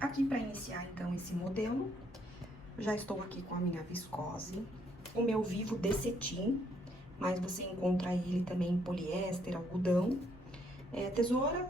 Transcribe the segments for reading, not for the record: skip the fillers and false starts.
Aqui para iniciar, então, esse modelo, já estou aqui com a minha viscose, o meu Vivo de cetim, mas você encontra ele também em poliéster, algodão, tesoura,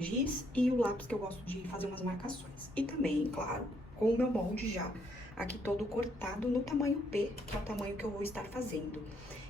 giz e o lápis que eu gosto de fazer umas marcações. E também, claro, com o meu molde já aqui todo cortado no tamanho P, que é o tamanho que eu vou estar fazendo.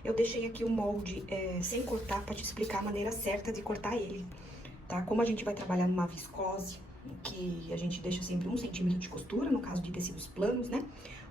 Eu deixei aqui o molde sem cortar para te explicar a maneira certa de cortar ele, tá? Como a gente vai trabalhar numa viscose, que a gente deixa sempre 1 centímetro de costura, no caso de tecidos planos, né?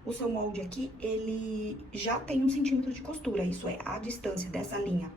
O seu molde aqui, ele já tem 1 centímetro de costura, isso é, a distância dessa linha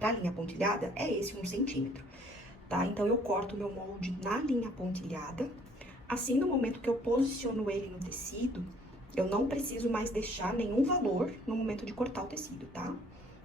da linha pontilhada é esse 1 centímetro, tá? Então, eu corto o meu molde na linha pontilhada, assim, no momento que eu posiciono ele no tecido, eu não preciso mais deixar nenhum valor no momento de cortar o tecido, tá?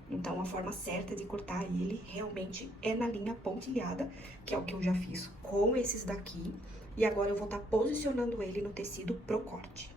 Então, a forma certa de cortar ele realmente é na linha pontilhada, que é o que eu já fiz com esses daqui. E agora eu vou estar posicionando ele no tecido pro corte.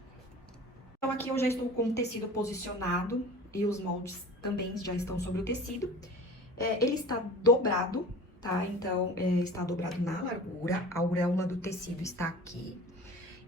Então, aqui eu já estou com o tecido posicionado e os moldes também já estão sobre o tecido. Ele está dobrado, tá? Então, está dobrado na largura, a auréola do tecido está aqui.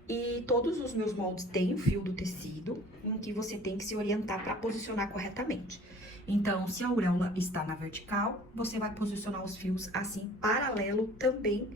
E todos os meus moldes têm o fio do tecido, em que você tem que se orientar para posicionar corretamente. Então, se a auréola está na vertical, você vai posicionar os fios assim, paralelo também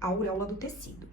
à auréola do tecido.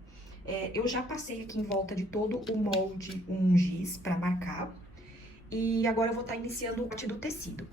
Eu já passei aqui em volta de todo o molde um giz para marcar. E agora eu vou estar iniciando o corte do tecido.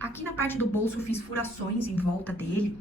Aqui na parte do bolso eu fiz furações em volta dele,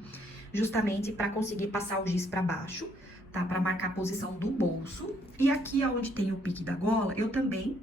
justamente para conseguir passar o giz para baixo, tá? Para marcar a posição do bolso. E aqui onde tem o pique da gola, eu também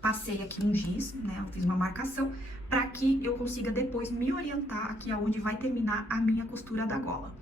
passei aqui um giz, né? Eu fiz uma marcação para que eu consiga depois me orientar aqui aonde vai terminar a minha costura da gola.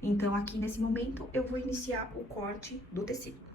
Então, aqui nesse momento, eu vou iniciar o corte do tecido.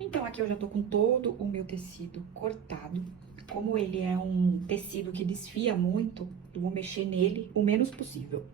Então, aqui eu já tô com todo o meu tecido cortado. Como ele é um tecido que desfia muito, eu vou mexer nele o menos possível.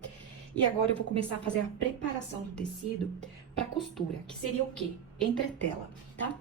E agora eu vou começar a fazer a preparação do tecido para costura, que seria o quê? Entretela, tá?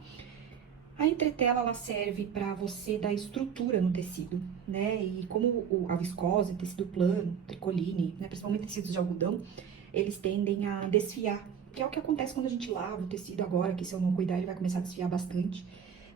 A entretela, ela serve para você dar estrutura no tecido, né? E como a viscose, tecido plano, tricoline, né? Principalmente tecidos de algodão, eles tendem a desfiar, que é o que acontece quando a gente lava o tecido agora, que se eu não cuidar ele vai começar a desfiar bastante,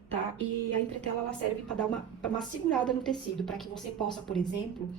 tá? E a entretela, ela serve para dar uma segurada no tecido, para que você possa, por exemplo,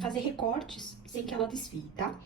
fazer recortes sem que ela desfie, tá?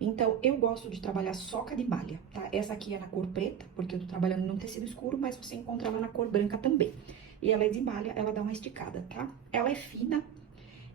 Então, eu gosto de trabalhar soca de malha, tá? Essa aqui é na cor preta, porque eu tô trabalhando num tecido escuro, mas você encontra ela na cor branca também. E ela é de malha, ela dá uma esticada, tá? Ela é fina,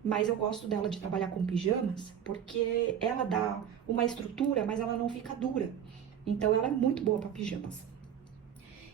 mas eu gosto dela de trabalhar com pijamas, porque ela dá uma estrutura, mas ela não fica dura. Então, ela é muito boa para pijamas.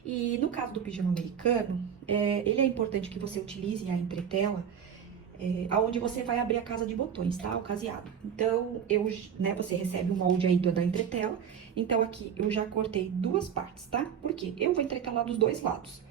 E no caso do pijama americano, ele é importante que você utilize a entretela, aonde você vai abrir a casa de botões, tá? O caseado. Então, você recebe o molde aí da entretela. Então, aqui eu já cortei 2 partes, tá? Por quê? Eu vou entretelar dos 2 lados.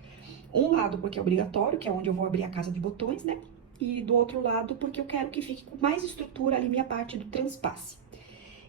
Um lado porque é obrigatório, que é onde eu vou abrir a casa de botões, né? E do outro lado porque eu quero que fique com mais estrutura ali minha parte do transpasse.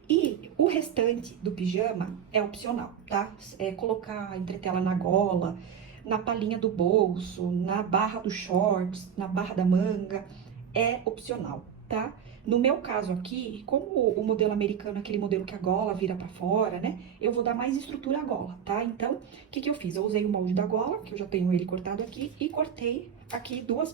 E o restante do pijama é opcional, tá? É colocar a entretela na gola, na palhinha do bolso, na barra do shorts, na barra da manga, é opcional, tá? No meu caso aqui, como o modelo americano é aquele modelo que a gola vira pra fora, né? Eu vou dar mais estrutura à gola, tá? Então, o que que eu fiz? Eu usei o molde da gola, que eu já tenho ele cortado aqui, e cortei aqui 2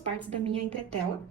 partes da minha entretela,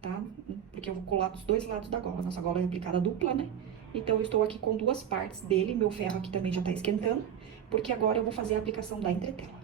tá? Porque eu vou colar dos 2 lados da gola. Nossa gola é aplicada dupla, né? Então, eu estou aqui com duas partes dele, meu ferro aqui também já tá esquentando, porque agora eu vou fazer a aplicação da entretela.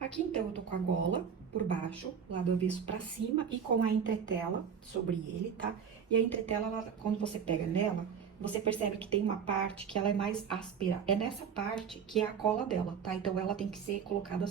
Aqui, então, eu tô com a gola por baixo, lado avesso pra cima, e com a entretela sobre ele, tá? E a entretela, quando você pega nela, você percebe que tem uma parte que ela é mais áspera. É nessa parte que é a cola dela, tá? Então, ela tem que ser colocada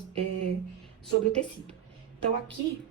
sobre o tecido. Então, aqui,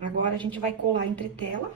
agora a gente vai colar a entretela.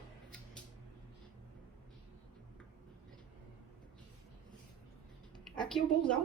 Aqui eu vou usar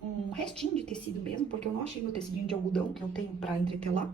um restinho de tecido mesmo, porque eu não achei meu tecidinho de algodão que eu tenho pra entretelar.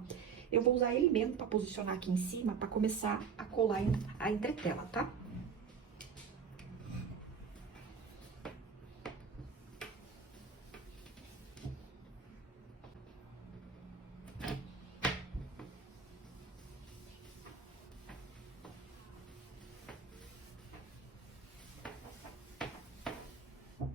Eu vou usar ele mesmo pra posicionar aqui em cima, pra começar a colar a entretela, tá?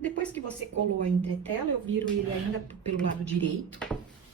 Depois que você colou a entretela, eu viro ele ainda pelo lado direito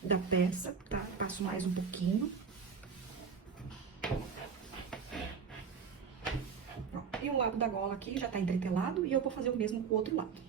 da peça, tá? Passo mais um pouquinho. Ó, e um lado da gola aqui já tá entretelado e eu vou fazer o mesmo com o outro lado.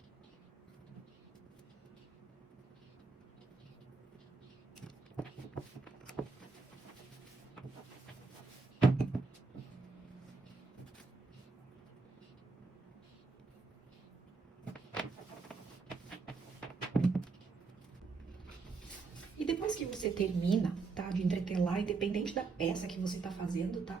E depois que você termina, tá, de entretelar, independente da peça que você tá fazendo, tá,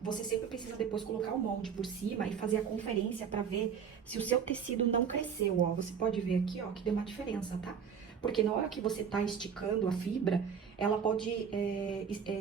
você sempre precisa depois colocar o molde por cima e fazer a conferência pra ver se o seu tecido não cresceu, ó. Você pode ver aqui, ó, que deu uma diferença, tá? Porque na hora que você tá esticando a fibra, ela pode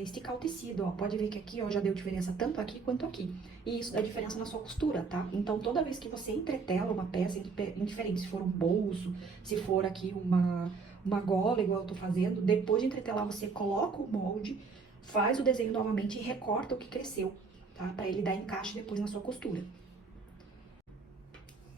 esticar o tecido, ó. Pode ver que aqui, ó, já deu diferença tanto aqui quanto aqui. E isso dá diferença na sua costura, tá? Então, toda vez que você entretela uma peça, indiferente se for um bolso, se for aqui uma gola, igual eu tô fazendo, depois de entretelar, você coloca o molde, faz o desenho novamente e recorta o que cresceu, tá? Pra ele dar encaixe depois na sua costura.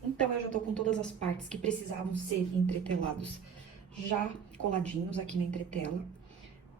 Então, eu já tô com todas as partes que precisavam ser entretelados já coladinhos aqui na entretela,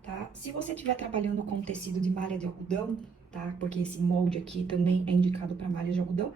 tá? Se você estiver trabalhando com tecido de malha de algodão, tá? Porque esse molde aqui também é indicado para malha de algodão,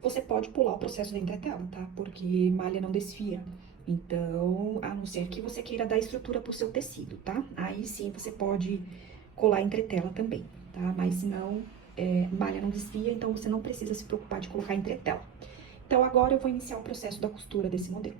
você pode pular o processo da entretela, tá? Porque malha não desfia. Então, a não ser que você queira dar estrutura pro seu tecido, tá? Aí sim você pode colar entretela também, tá? Mas se não, malha não desfia, então você não precisa se preocupar de colocar entretela. Então, agora eu vou iniciar o processo da costura desse modelo.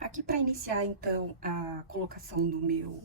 Aqui para iniciar, então, a colocação do meu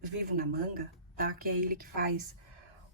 vivo na manga, tá? Que é ele que faz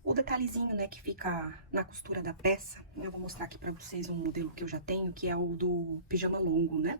o detalhezinho, né, que fica na costura da peça. Eu vou mostrar aqui pra vocês um modelo que eu já tenho, que é o do pijama longo, né?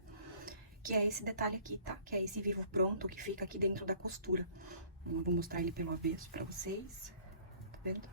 Que é esse detalhe aqui, tá? Que é esse vivo pronto que fica aqui dentro da costura. Eu vou mostrar ele pelo avesso pra vocês. Tá vendo?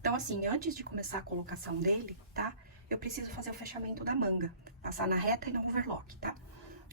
Então, assim, antes de começar a colocação dele, tá? Eu preciso fazer o fechamento da manga. Passar na reta e na overlock, tá?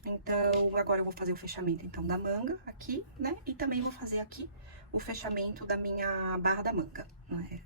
Então, agora eu vou fazer o fechamento, então, da manga aqui, né? E também vou fazer aqui o fechamento da minha barra da manga, né?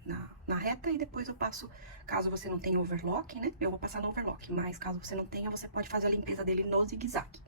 Na reta, e depois eu passo, caso você não tenha overlock, né? Eu vou passar no overlock, mas caso você não tenha, você pode fazer a limpeza dele no zigue-zague.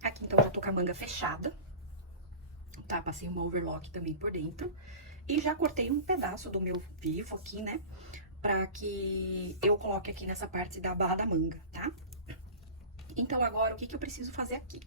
Aqui, então, eu já tô com a manga fechada, tá? Passei uma overlock também por dentro. E já cortei um pedaço do meu vivo aqui, né? Pra que eu coloque aqui nessa parte da barra da manga, tá? Então, agora, o que eu preciso fazer aqui?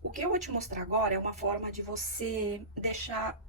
O que eu vou te mostrar agora é uma forma de você deixar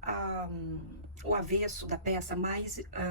o avesso da peça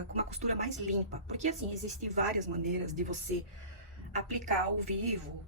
com uma costura mais limpa. Porque, assim, existem várias maneiras de você aplicar o vivo,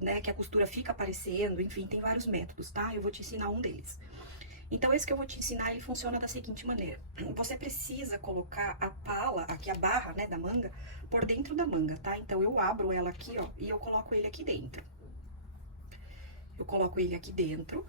né? Que a costura fica aparecendo, enfim, tem vários métodos, tá? Eu vou te ensinar um deles. Então, esse que eu vou te ensinar, ele funciona da seguinte maneira. Você precisa colocar a pala, aqui a barra, né, da manga, por dentro da manga, tá? Então, eu abro ela aqui, ó, e eu coloco ele aqui dentro. Eu coloco ele aqui dentro,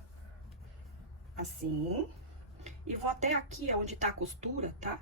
assim, e vou até aqui, onde tá a costura, tá?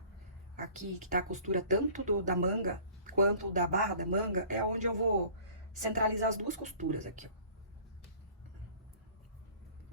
Aqui que tá a costura tanto da manga quanto da barra da manga, é onde eu vou centralizar as duas costuras aqui,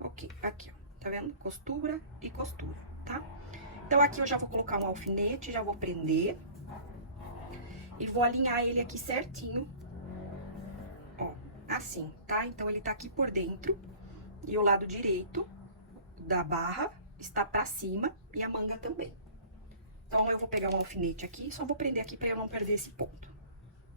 ó. Ok, aqui, ó. Tá vendo? Costura e costura, tá? Então, aqui eu já vou colocar um alfinete, já vou prender. E vou alinhar ele aqui certinho, ó, assim, tá? Então, ele tá aqui por dentro. E o lado direito da barra está pra cima e a manga também. Então, eu vou pegar um alfinete aqui, só vou prender aqui pra eu não perder esse ponto.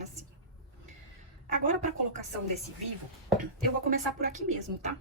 Assim. Agora, pra colocação desse vivo, eu vou começar por aqui mesmo, tá?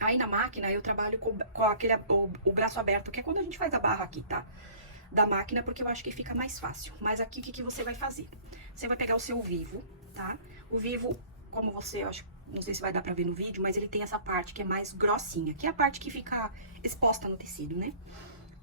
Aí na máquina eu trabalho com aquele, o braço aberto, que é quando a gente faz a barra aqui, tá? Da máquina, porque eu acho que fica mais fácil. Mas aqui, o que você vai fazer? Você vai pegar o seu vivo, tá? O vivo, como você, eu acho, não sei se vai dar pra ver no vídeo, mas ele tem essa parte que é mais grossinha, que é a parte que fica exposta no tecido, né?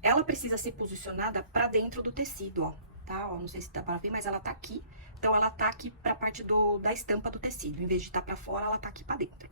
Ela precisa ser posicionada pra dentro do tecido, ó, tá? Ó, não sei se dá pra ver, mas ela tá aqui. Então, ela tá aqui pra parte da estampa do tecido. Em vez de estar pra fora, ela tá aqui pra dentro.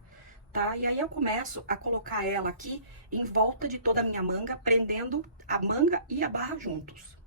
Tá? E aí eu começo a colocar ela aqui em volta de toda a minha manga, prendendo a manga e a barra juntos.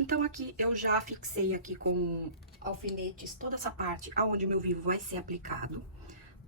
Então, aqui eu já fixei aqui com alfinetes toda essa parte aonde o meu vivo vai ser aplicado,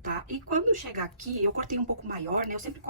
tá? E quando chegar aqui, eu cortei um pouco maior, né? Eu sempre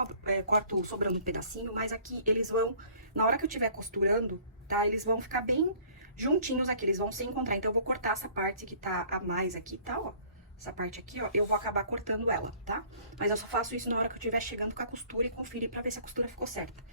corto sobrando um pedacinho, mas aqui eles vão, na hora que eu estiver costurando, tá? Eles vão ficar bem juntinhos aqui, eles vão se encontrar. Então, eu vou cortar essa parte que tá a mais aqui, tá? Ó, essa parte aqui, ó, eu vou acabar cortando ela, tá? Mas eu só faço isso na hora que eu estiver chegando com a costura e conferir pra ver se a costura ficou certa.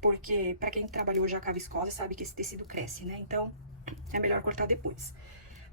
Porque, pra quem trabalhou já com a viscose, sabe que esse tecido cresce, né? Então, é melhor cortar depois.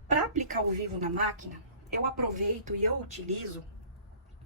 Pra aplicar o vivo na máquina, eu aproveito e eu utilizo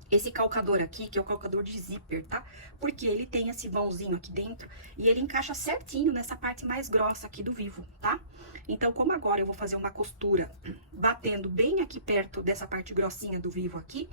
esse calcador aqui, que é o calcador de zíper, tá? Porque ele tem esse vãozinho aqui dentro e ele encaixa certinho nessa parte mais grossa aqui do vivo, tá? Então, como agora eu vou fazer uma costura batendo bem aqui perto dessa parte grossinha do vivo aqui,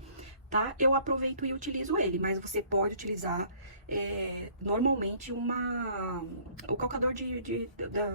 tá? Eu aproveito e utilizo ele, mas você pode utilizar normalmente o calcador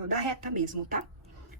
da reta mesmo, tá?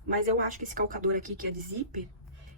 Mas eu acho que esse calcador aqui, que é de zíper,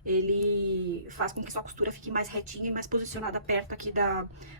ele faz com que sua costura fique mais retinha e mais posicionada perto aqui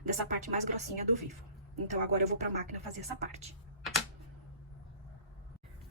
dessa parte mais grossinha do vivo. Então, agora eu vou pra máquina fazer essa parte.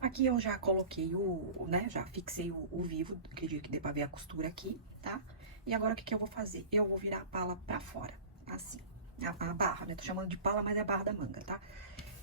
Aqui eu já coloquei né, já fixei o vivo, acredito que dê pra ver a costura aqui, tá? E agora o que eu vou fazer? Eu vou virar a pala pra fora, assim, a barra, né? Tô chamando de pala, mas é a barra da manga, tá?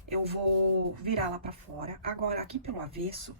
Eu vou virar lá pra fora. Agora, aqui pelo avesso,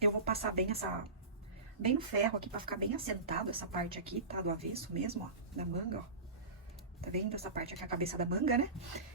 eu vou passar bem bem no ferro aqui, pra ficar bem assentado essa parte aqui, tá? Do avesso mesmo, ó, da manga, ó. Tá vendo? Essa parte aqui é a cabeça da manga, né?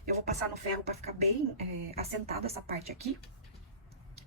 Eu vou passar no ferro pra ficar bem assentado essa parte aqui.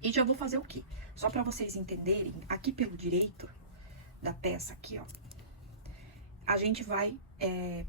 E já vou fazer o quê? Só pra vocês entenderem, aqui pelo direito da peça aqui, ó, a gente vai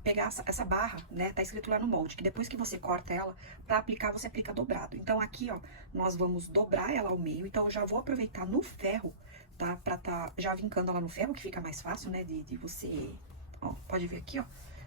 pegar essa barra, né? Tá escrito lá no molde, que depois que você corta ela, pra aplicar, você aplica dobrado. Então, aqui, ó, nós vamos dobrar ela ao meio. Então, eu já vou aproveitar no ferro, tá? Pra tá já vincando ela no ferro, que fica mais fácil, né? De você... Ó, pode ver aqui, ó.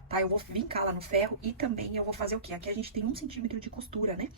Tá? Eu vou vincar lá no ferro e também eu vou fazer o quê? Aqui a gente tem 1 centímetro de costura, né?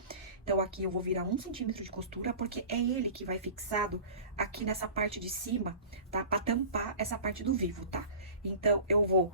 Então, aqui eu vou virar 1 centímetro de costura, porque é ele que vai fixado aqui nessa parte de cima, tá? Pra tampar essa parte do vivo, tá? Então, eu vou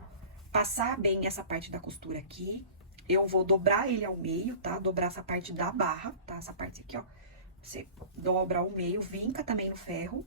passar bem essa parte da costura aqui. Eu vou dobrar ele ao meio, tá? Dobrar essa parte da barra, tá? Essa parte aqui, ó. Você dobra ao meio, vinca também no ferro.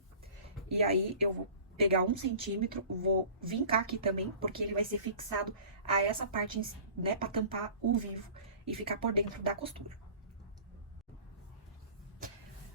E aí, eu vou pegar 1 centímetro, vou vincar aqui também, porque ele vai ser fixado a essa parte, né? Pra tampar o vivo e ficar por dentro da costura.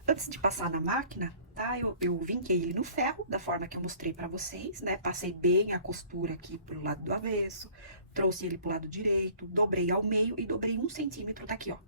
Antes de passar na máquina, tá? Eu vinquei ele no ferro, da forma que eu mostrei pra vocês, né? Passei bem a costura aqui pro lado do avesso, trouxe ele pro lado direito, dobrei ao meio e dobrei 1 centímetro daqui, ó.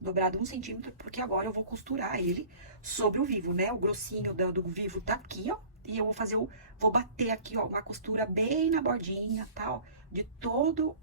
Dobrado 1 centímetro, porque agora eu vou costurar ele sobre o vivo, né? O grossinho do vivo tá aqui, ó. E eu vou bater aqui, ó, uma costura bem na bordinha, tá, ó, de todo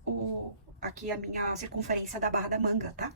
aqui a minha circunferência da barra da manga, tá?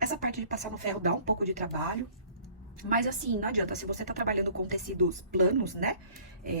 Essa parte de passar no ferro dá um pouco de trabalho, mas assim, não adianta, se você tá trabalhando com tecidos planos, né?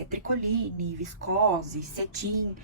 Tricoline, viscose, cetim,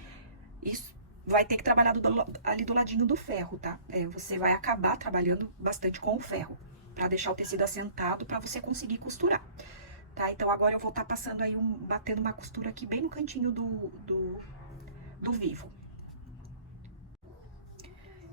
isso vai ter que trabalhar ali do ladinho do ferro, tá? Você vai acabar trabalhando bastante com o ferro, pra deixar o tecido assentado, pra você conseguir costurar, tá? Então, agora eu vou estar passando aí, batendo uma costura aqui bem no cantinho do vivo.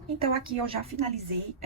Então, aqui eu já finalizei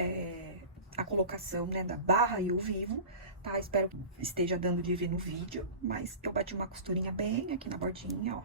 a colocação, né, da barra e o vivo, tá? Espero que esteja dando de ver no vídeo, mas eu bati uma costurinha bem aqui na bordinha, ó.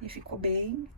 E ficou bem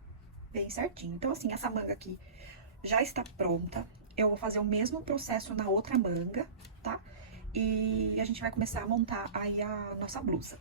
certinho. Então, assim, essa manga aqui já está pronta. Eu vou fazer o mesmo processo na outra manga, tá? E a gente vai começar a montar aí a nossa blusa.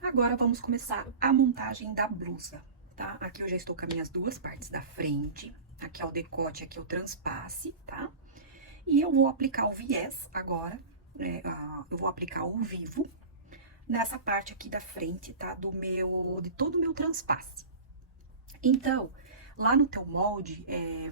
Agora, vamos começar a montagem da blusa, tá? Aqui eu já estou com as minhas duas partes da frente. Aqui é o decote, aqui é o transpasse, tá? E eu vou aplicar o viés agora, né? Eu vou aplicar o vivo nessa parte aqui da frente, tá? De todo o meu transpasse. Então, lá no teu molde,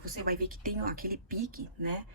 você vai ver que tem aquele pique, né?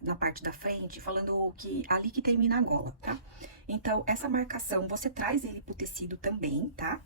Na parte da frente, falando que ali que termina a gola, tá? Então, essa marcação, você traz ele pro tecido também, tá?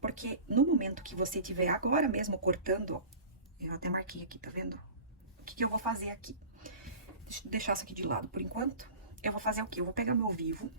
Porque no momento que você tiver agora mesmo cortando, ó, eu até marquei aqui, tá vendo? O que eu vou fazer aqui? Deixa eu deixar isso aqui de lado por enquanto. Eu vou fazer o quê? Eu vou pegar meu vivo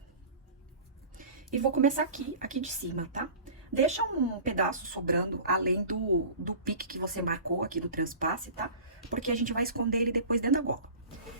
e vou começar aqui de cima, tá? Deixa um pedaço sobrando, além do pique que você marcou aqui do transpasse, tá? Porque a gente vai esconder ele depois dentro da gola.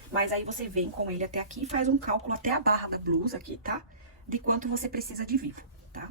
Mas aí você vem com ele até aqui e faz um cálculo até a barra da blusa aqui, tá? De quanto você precisa de vivo, tá?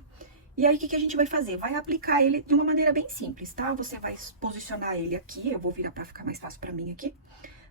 E aí, o que a gente vai fazer? Vai aplicar ele de uma maneira bem simples, tá? Você vai posicionar ele aqui, eu vou virar pra ficar mais fácil pra mim aqui,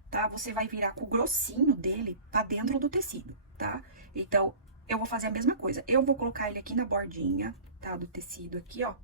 tá? Você vai virar com o grossinho dele pra dentro do tecido, tá? Então, eu vou fazer a mesma coisa. Eu vou colocar ele aqui na bordinha, tá? Do tecido aqui, ó.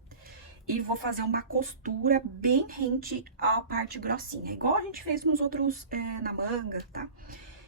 E vou fazer uma costura bem rente à parte grossinha, igual a gente fez nos outros, na manga, tá?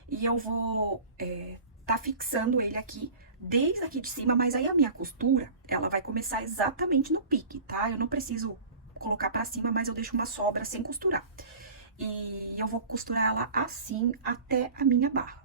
E eu vou tá fixando ele aqui, desde aqui de cima, mas aí a minha costura, ela vai começar exatamente no pique, tá? Eu não preciso colocar pra cima, mas eu deixo uma sobra sem costurar. E eu vou costurar ela assim até a minha barra.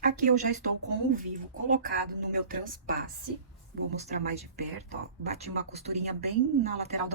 Aqui eu já estou com o vivo colocado no meu transpasse. Vou mostrar mais de perto, ó. Bati uma costurinha bem na lateral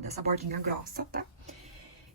dessa bordinha grossa, tá?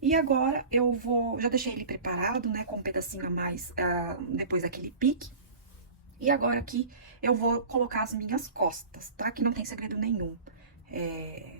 E agora eu já deixei ele preparado, né, com um pedacinho a mais, depois daquele pique. E agora aqui eu vou colocar as minhas costas, tá? Que não tem segredo nenhum.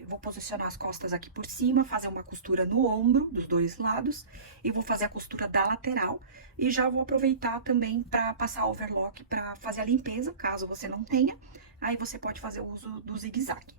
Vou posicionar as costas aqui por cima, fazer uma costura no ombro dos dois lados e vou fazer a costura da lateral. E já vou aproveitar também para passar overlock para fazer a limpeza, caso você não tenha. Aí você pode fazer o uso do zigue-zague.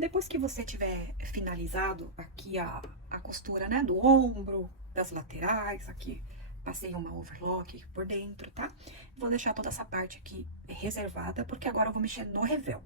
Depois que você tiver finalizado aqui a costura, né, do ombro, das laterais, aqui passei uma overlock por dentro, tá? Vou deixar toda essa parte aqui reservada, porque agora eu vou mexer no revel.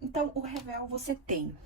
Então, o revel, você tem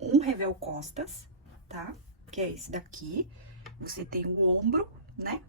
um revel costas, tá? Que é esse daqui. Você tem o ombro, né?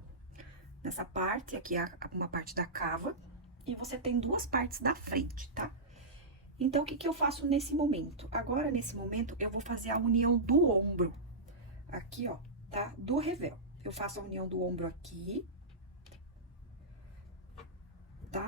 Nessa parte, aqui é uma parte da cava. E você tem duas partes da frente, tá? Então, o que eu faço nesse momento? Agora, nesse momento, eu vou fazer a união do ombro. Aqui, ó, tá? Do revel. Eu faço a união do ombro aqui.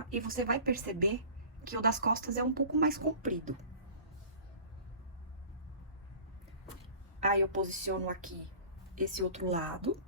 tá? E você vai perceber que o das costas é um pouco mais comprido. Aí eu posiciono aqui esse outro lado.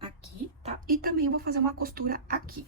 Aqui, tá? E também eu vou fazer uma costura aqui.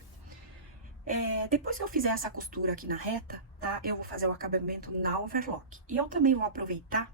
Depois que eu fizer essa costura aqui na reta, tá? Eu vou fazer o acabamento na overlock. E eu também vou aproveitar,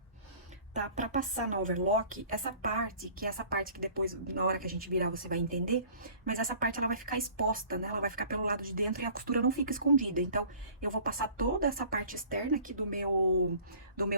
tá? Pra passar na overlock essa parte, que é essa parte que depois, na hora que a gente virar, você vai entender. Mas essa parte, ela vai ficar exposta, né? Ela vai ficar pelo lado de dentro e a costura não fica escondida. Então, eu vou passar toda essa parte externa aqui do meu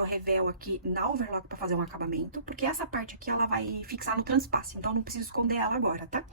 revel aqui na overlock pra fazer um acabamento. Porque essa parte aqui, ela vai fixar no transpasse. Então, eu não preciso esconder ela agora, tá?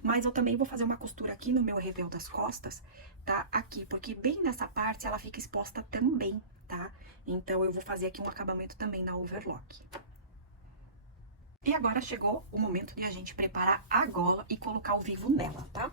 Mas eu também vou fazer uma costura aqui no meu revel das costas, tá? Aqui, porque bem nessa parte ela fica exposta também, tá? Então, eu vou fazer aqui um acabamento também na overlock. E agora chegou o momento de a gente preparar a gola e colocar o vivo nela, tá?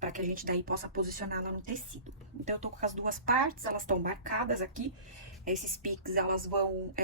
Pra que a gente daí possa posicionar ela no tecido. Então, eu tô com as duas partes, elas estão marcadas aqui. Esses piques, elas vão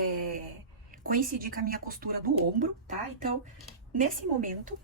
coincidir com a minha costura do ombro, tá? Então, nesse momento,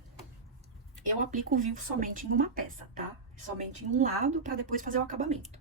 eu aplico o vivo somente em uma peça, tá? Somente em um lado, pra depois fazer o acabamento.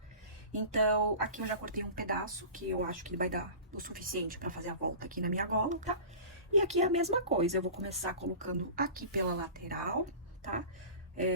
Então, aqui eu já cortei um pedaço, que eu acho que vai dar o suficiente pra fazer a volta aqui na minha gola, tá? E aqui é a mesma coisa, eu vou começar colocando aqui pela lateral, tá?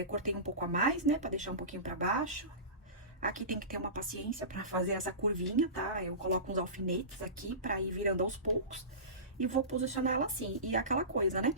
Cortei um pouco a mais, né, pra deixar um pouquinho pra baixo. Aqui tem que ter uma paciência pra fazer essa curvinha, tá? Eu coloco uns alfinetes aqui pra ir virando aos poucos. E vou posicionar ela assim. E aquela coisa, né?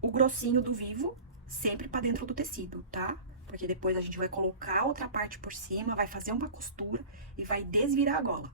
O grossinho do vivo sempre pra dentro do tecido, tá? Porque depois a gente vai colocar outra parte por cima, vai fazer uma costura e vai desvirar a gola.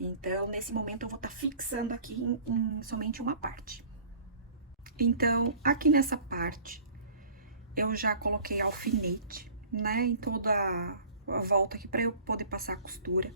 Então, nesse momento, eu vou estar fixando aqui em somente uma parte. Então, aqui nessa parte, eu já coloquei alfinete, né? Em toda a volta aqui pra eu poder passar a costura,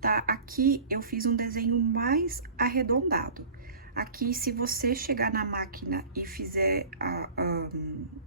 tá? Aqui eu fiz um desenho mais arredondado. Aqui, se você chegar na máquina e fizer,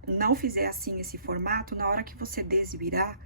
não fizer assim esse formato, na hora que você desvirar,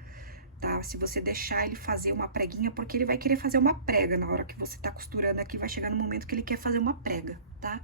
tá? Se você deixar ele fazer uma preguinha, porque ele vai querer fazer uma prega na hora que você tá costurando aqui, vai chegar no momento que ele quer fazer uma prega, tá?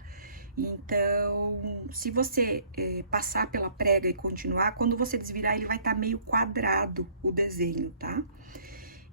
Então, se você passar pela prega e continuar, quando você desvirar, ele vai estar meio quadrado o desenho, tá?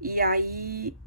E aí,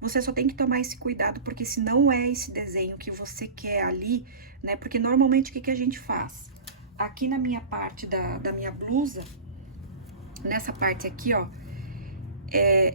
você só tem que tomar esse cuidado, porque se não é esse desenho que você quer ali, né? Porque normalmente, o que a gente faz? Aqui na minha parte da minha blusa, nessa parte aqui, ó,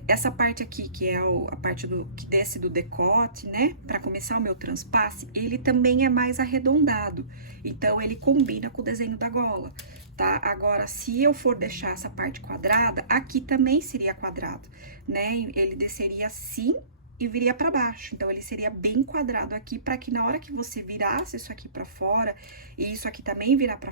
essa parte aqui, que é a parte que desce do decote, né? Pra começar o meu transpasse, ele também é mais arredondado. Então, ele combina com o desenho da gola, tá? Agora, se eu for deixar essa parte quadrada, aqui também seria quadrado, né? Ele desceria assim e viria pra baixo. Então, ele seria bem quadrado aqui, pra que na hora que você virasse isso aqui pra fora, e isso aqui também virar pra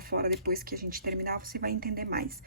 fora depois que a gente terminar, você vai entender mais.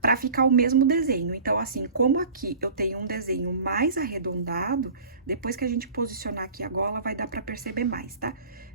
Pra ficar o mesmo desenho. Então, assim, como aqui eu tenho um desenho mais arredondado, depois que a gente posicionar aqui a gola, vai dar pra perceber mais, tá?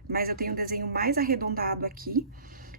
Mas eu tenho um desenho mais arredondado aqui,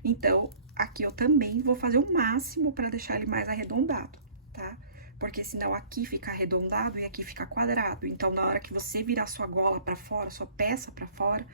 então, aqui eu também vou fazer o máximo pra deixar ele mais arredondado, tá? Porque senão aqui fica arredondado e aqui fica quadrado. Então, na hora que você virar sua gola pra fora, sua peça pra fora,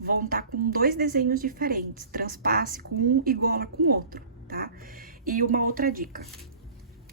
vão estar com dois desenhos diferentes, transpasse com um e gola com outro, tá? E uma outra dica,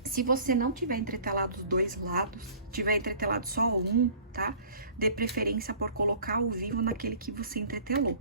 se você não tiver entretelado os dois lados, tiver entretelado só um, tá? Dê preferência por colocar o vivo naquele que você entretelou,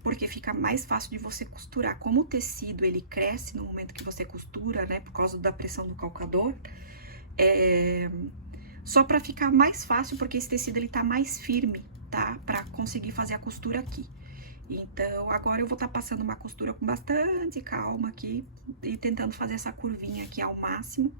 porque fica mais fácil de você costurar. Como o tecido, ele cresce no momento que você costura, né? Por causa da pressão do calcador, só pra ficar mais fácil, porque esse tecido, ele tá mais firme, tá? Pra conseguir fazer a costura aqui. Então, agora eu vou estar passando uma costura com bastante calma aqui e tentando fazer essa curvinha aqui ao máximo,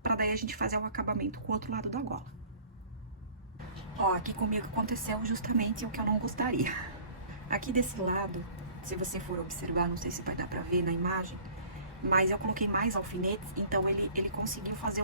pra daí a gente fazer o acabamento com o outro lado da gola. Ó, aqui comigo aconteceu justamente o que eu não gostaria. Aqui desse lado, se você for observar, não sei se vai dar pra ver na imagem, mas eu coloquei mais alfinetes, então ele conseguiu fazer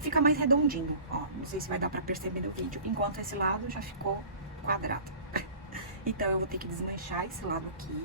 fica mais redondinho, ó, não sei se vai dar pra perceber no vídeo, enquanto esse lado já ficou quadrado. Então, eu vou ter que desmanchar esse lado aqui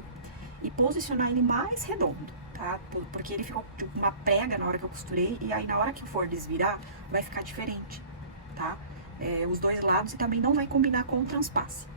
e posicionar ele mais redondo, tá? Porque ele ficou tipo uma prega na hora que eu costurei, e aí na hora que eu for desvirar, vai ficar diferente, tá? Os dois lados, e também não vai combinar com o transpasse.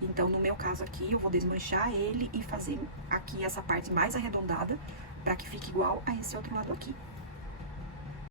Então, no meu caso aqui, eu vou desmanchar ele e fazer aqui essa parte mais arredondada, pra que fique igual a esse outro lado aqui.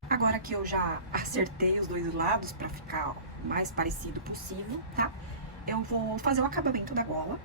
Agora que eu já acertei os dois lados pra ficar o mais parecido possível, tá? Eu vou fazer o acabamento da gola,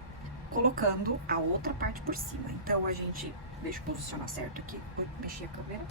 colocando a outra parte por cima. Então, a gente... Deixa eu posicionar certo aqui, vou mexer a câmera.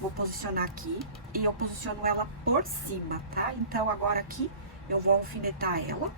Vou posicionar aqui e eu posiciono ela por cima, tá? Então, agora aqui, eu vou alfinetar ela.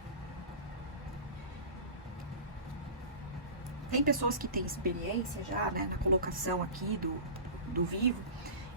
Tem pessoas que têm experiência já, né, na colocação aqui do vivo,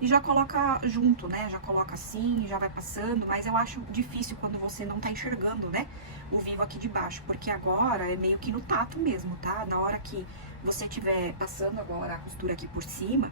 e já coloca junto, né, já coloca assim, já vai passando, mas eu acho difícil quando você não tá enxergando, né, o vivo aqui de baixo, porque agora é meio que no tato mesmo, tá? Na hora que você tiver passando agora a costura aqui por cima,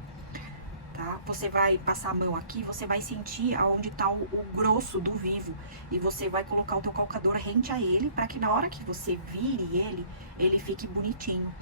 tá? Você vai passar a mão aqui, você vai sentir aonde tá o grosso do vivo, e você vai colocar o teu calcador rente a ele, para que na hora que você vire ele fique bonitinho,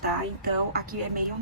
tá? Então, aqui é meio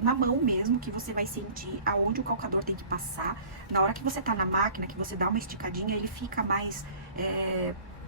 na mão mesmo, que você vai sentir aonde o calcador tem que passar. Na hora que você tá na máquina, que você dá uma esticadinha, ele fica mais,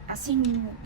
assim,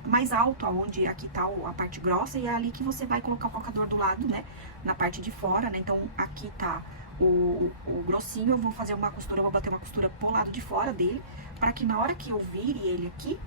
mais alto, aonde aqui tá a parte grossa, e é ali que você vai colocar o calcador do lado, né? Na parte de fora, né? Então, aqui tá o grossinho, eu vou fazer uma costura, eu vou bater uma costura pro lado de fora dele, para que na hora que eu vire ele aqui,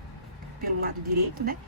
pelo lado direito, né?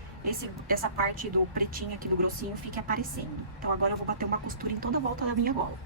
Essa parte do pretinho aqui do grossinho fique aparecendo. Então, agora eu vou bater uma costura em toda a volta da minha gola.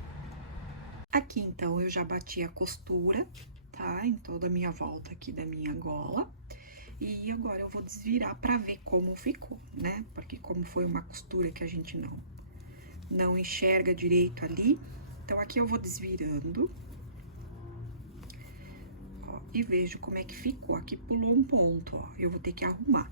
Aqui, então, eu já bati a costura, tá? Em toda a minha volta aqui da minha gola. E agora eu vou desvirar pra ver como ficou, né? Porque como foi uma costura que a gente não enxerga direito ali, então aqui eu vou desvirando. Ó, e vejo como é que ficou. Aqui pulou um ponto, ó. Eu vou ter que arrumar,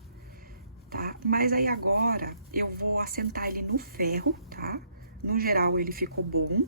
tá? Mas aí agora eu vou assentar ele no ferro, tá? No geral ele ficou bom.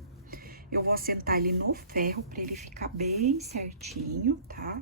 Eu vou assentar ele no ferro pra ele ficar bem certinho, tá?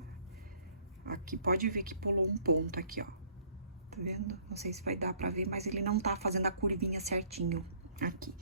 Aqui pode ver que pulou um ponto aqui, ó. Tá vendo? Não sei se vai dar pra ver, mas ele não tá fazendo a curvinha certinho aqui.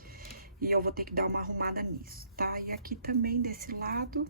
E eu vou ter que dar uma arrumada nisso, tá? E aqui também desse lado.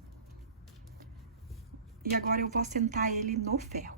E agora eu vou assentar ele no ferro.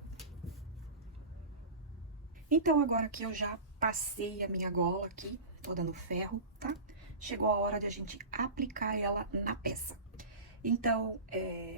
Então, agora que eu já passei a minha gola aqui, toda no ferro, tá? Chegou a hora de a gente aplicar ela na peça. Então,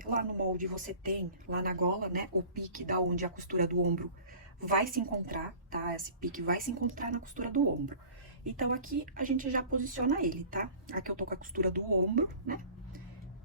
lá no molde você tem, lá na gola, né, o pique da onde a costura do ombro vai se encontrar, tá? Esse pique vai se encontrar na costura do ombro. Então, aqui a gente já posiciona ele, tá? Aqui eu tô com a costura do ombro, né?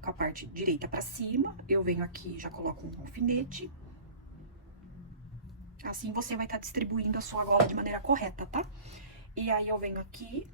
Com a parte direita pra cima. Eu venho aqui e já coloco um alfinete. Assim você vai estar distribuindo a sua gola de maneira correta, tá? E aí eu venho aqui,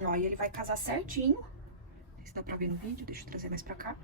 ó, e ele vai casar certinho. Não sei se dá pra ver no vídeo, deixa eu trazer mais pra cá.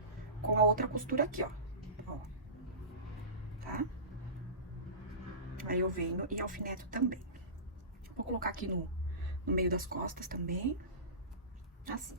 Com a outra costura aqui, ó. Ó. Tá? Aí eu venho e alfineto também. Vou colocar aqui no meio das costas também. Assim.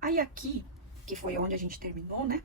Aí aqui, que foi onde a gente terminou, né?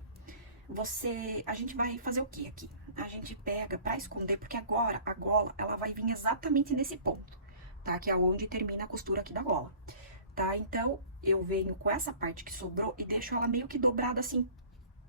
A gente vai fazer o que aqui? A gente pega pra esconder, porque agora a gola, ela vai vir exatamente nesse ponto, tá? Que é onde termina a costura aqui da gola, tá? Então, eu venho com essa parte que sobrou e deixo ela meio que dobrada assim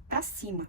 pra cima,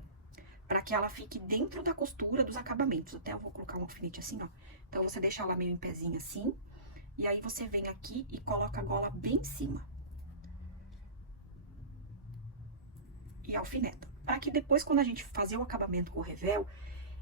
pra que ela fique dentro da costura dos acabamentos. Até eu vou colocar um alfinete assim, ó. Então, você deixa ela meio em pezinho assim, e aí você vem aqui e coloca a gola bem em cima. E alfineta. Para que depois, quando a gente fazer o acabamento com o revel,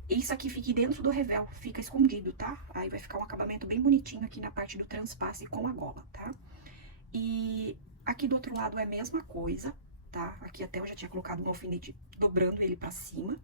isso aqui fique dentro do revel, fica escondido, tá? Aí vai ficar um acabamento bem bonitinho aqui na parte do transpasse com a gola, tá? E aqui do outro lado é a mesma coisa, tá? Aqui até eu já tinha colocado um alfinete dobrando ele pra cima.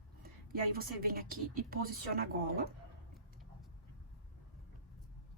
E aí você vem aqui e posiciona a gola.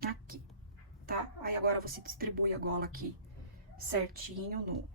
Aqui, tá? Aí agora você distribui a gola aqui certinho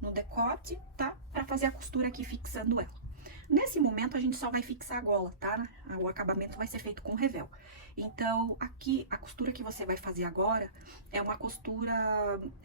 no decote, tá? Pra fazer a costura aqui fixando ela. Nesse momento, a gente só vai fixar a gola, tá? O acabamento vai ser feito com revel. Então, aqui, a costura que você vai fazer agora é uma costura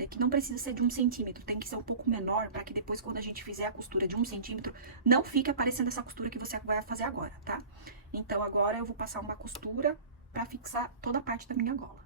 que não precisa ser de 1 centímetro, tem que ser um pouco menor, para que depois, quando a gente fizer a costura de 1 centímetro, não fique aparecendo essa costura que você vai fazer agora, tá? Então, agora eu vou passar uma costura para fixar toda a parte da minha gola.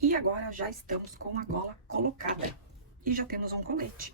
E agora já estamos com a gola colocada. E já temos um colete.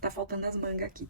Tá faltando as mangas aqui.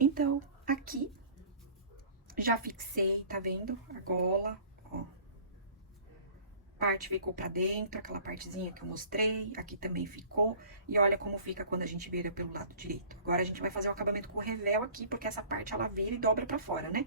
Então, aqui Já fixei, tá vendo? A gola, ó. Parte ficou pra dentro, aquela partezinha que eu mostrei, aqui também ficou. E olha como fica quando a gente vira pelo lado direito. Agora a gente vai fazer o acabamento com o revel aqui, porque essa parte ela vira e dobra pra fora, né?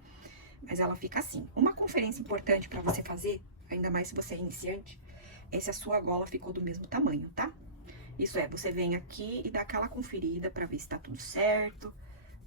Mas ela fica assim. Uma conferência importante pra você fazer, ainda mais se você é iniciante, é se a sua gola ficou do mesmo tamanho, tá? Isso é, você vem aqui e dá aquela conferida pra ver se tá tudo certo,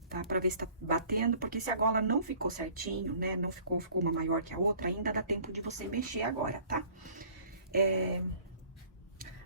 tá? Pra ver se tá batendo, porque se a gola não ficou certinho, né, não ficou uma maior que a outra, ainda dá tempo de você mexer agora, tá?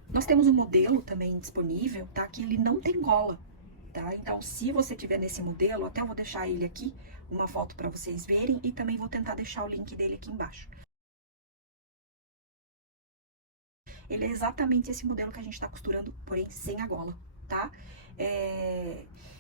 Nós temos um modelo também disponível, tá? Que ele não tem gola, tá? Então, se você tiver nesse modelo, até eu vou deixar ele aqui, uma foto pra vocês verem, e também vou tentar deixar o link dele aqui embaixo. Ele é exatamente esse modelo que a gente tá costurando, porém sem a gola, tá?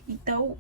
Então,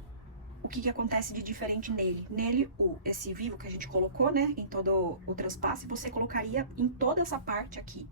o que acontece de diferente nele? Nele, esse vivo que a gente colocou, né, em todo o transpasse, você colocaria em toda essa parte aqui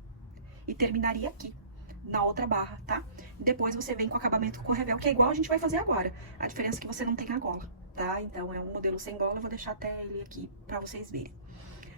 e terminaria aqui, na outra barra, tá? Depois você vem com o acabamento com revel, que é igual a gente vai fazer agora. A diferença é que você não tem a gola, tá? Então, é um modelo sem gola, eu vou deixar até ele aqui pra vocês verem.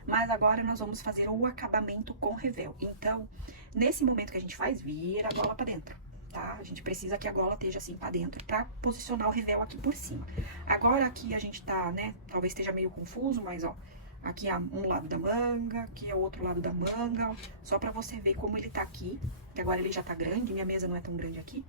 Mas agora nós vamos fazer o acabamento com revel. Então, nesse momento que a gente faz, vira a gola pra dentro, tá? A gente precisa que a gola esteja assim pra dentro, pra posicionar o revel aqui por cima. Agora aqui a gente tá, né, talvez esteja meio confuso, mas ó, aqui é um lado da manga, aqui é o outro lado da manga, ó, só pra você ver como ele tá aqui, que agora ele já tá grande, minha mesa não é tão grande aqui.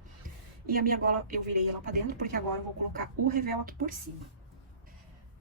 E a minha gola eu virei ela pra dentro, porque agora eu vou colocar o revel aqui por cima.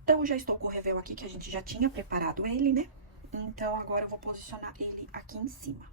Então, eu já estou com o revel aqui, que a gente já tinha preparado ele, né? Então, agora eu vou posicionar ele aqui em cima.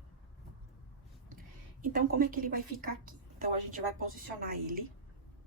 Então, como é que ele vai ficar aqui? Então, a gente vai posicionar ele,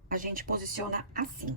a gente posiciona assim.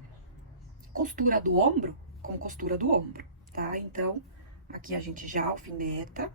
Costura do ombro com costura do ombro, tá? Então, aqui a gente já alfineta.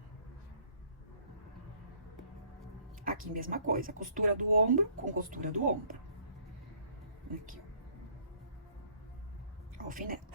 Aqui, mesma coisa, costura do ombro com costura do ombro. Aqui, ó. Alfineta.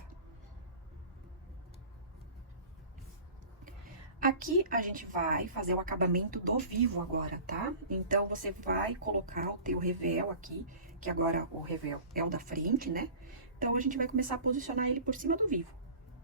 Aqui a gente vai fazer o acabamento do vivo agora, tá? Então, você vai colocar o teu revel aqui, que agora o revel é o da frente, né? Então, a gente vai começar a posicionar ele por cima do vivo,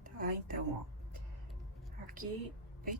tá? Então, ó, aqui... Ei,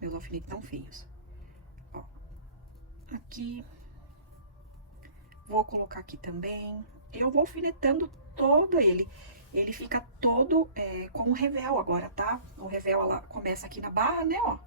meus alfinetes tão feios. Ó, aqui... Vou colocar aqui também. Eu vou alfinetando todo ele. Ele fica todo com o revel agora, tá? O revel, ela começa aqui na barra, né, ó.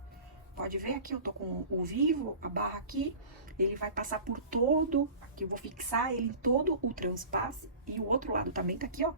Pode ver aqui, eu tô com o vivo, a barra aqui. Ele vai passar por todo... Aqui eu vou fixar ele em todo o transpasse. E o outro lado também tá aqui, ó.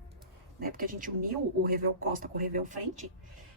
Né? Porque a gente uniu o revel costa com o revel frente.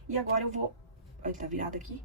E agora eu vou... Ele tá virado aqui.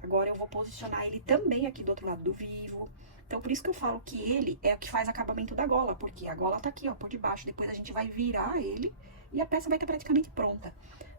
Agora eu vou posicionar ele também aqui do outro lado do vivo. Então, por isso que eu falo que ele é o que faz acabamento da gola, porque a gola tá aqui, ó, por debaixo. Depois a gente vai virar ele e a peça vai estar praticamente pronta,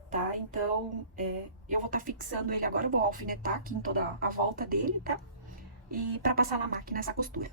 tá? Então, eu vou estar fixando ele agora, eu vou alfinetar aqui em toda a volta dele, tá? E pra passar na máquina essa costura.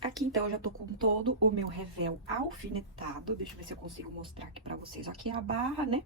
Aqui, então, eu já tô com todo o meu revel alfinetado. Deixa eu ver se eu consigo mostrar aqui pra vocês. Aqui é a barra, né?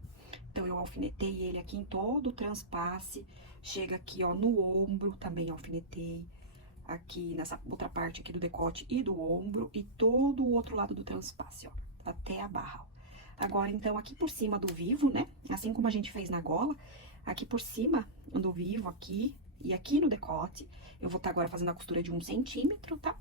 Então, eu alfinetei ele aqui em todo o transpasse. Chega aqui, ó, no ombro, também alfinetei. Aqui nessa outra parte aqui do decote e do ombro. E todo o outro lado do transpasse, ó. Até a barra, ó. Agora, então, aqui por cima do vivo, né? Assim como a gente fez na gola. Aqui por cima do vivo, aqui. E aqui no decote, eu vou estar agora fazendo a costura de 1 centímetro, tá?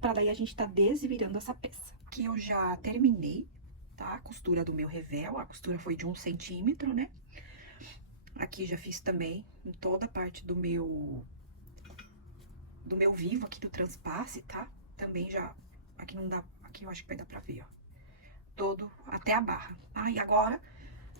Pra daí a gente tá desvirando essa peça. Aqui eu já terminei, tá? A costura do meu revel, a costura foi de 1 centímetro, né? Aqui já fiz também em toda a parte do meu vivo, aqui do transpasse, tá? Também já, aqui não dá, aqui eu acho que vai dar pra ver, ó. Todo, até a barra. Ah, e agora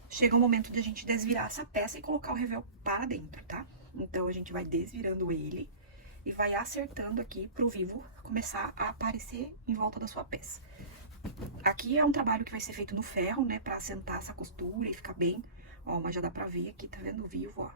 chega o momento de a gente desvirar essa peça e colocar o revel para dentro, tá? Então, a gente vai desvirando ele e vai acertando aqui pro vivo começar a aparecer em volta da sua peça. Aqui é um trabalho que vai ser feito no ferro, né, pra assentar essa costura e ficar bem, ó, mas já dá pra ver aqui, tá vendo o vivo, ó,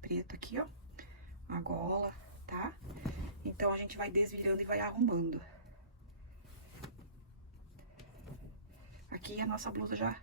preto aqui, ó, a gola, tá? Então, a gente vai desvirando e vai arrumando. Aqui a nossa blusa já,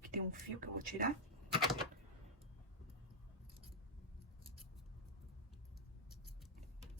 que tem um fio que eu vou tirar.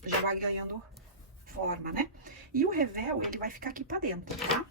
Já vai ganhando forma, né? E o revel, ele vai ficar aqui pra dentro, tá?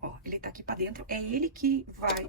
Ó, Ele tá aqui pra dentro. É ele que vai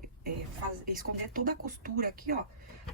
esconder toda a costura aqui, ó,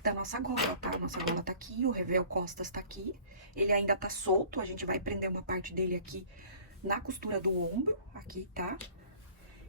da nossa gola, tá? A nossa gola tá aqui, o revel costas tá aqui. Ele ainda tá solto, a gente vai prender uma parte dele aqui na costura do ombro, aqui, tá?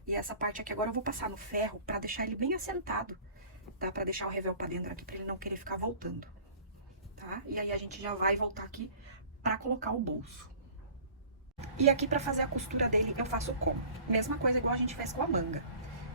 E essa parte aqui agora eu vou passar no ferro pra deixar ele bem assentado, tá? Pra deixar o revel pra dentro aqui, pra ele não querer ficar voltando, tá? E aí a gente já vai voltar aqui pra colocar o bolso. E aqui pra fazer a costura dele eu faço como? Mesma coisa igual a gente fez com a manga.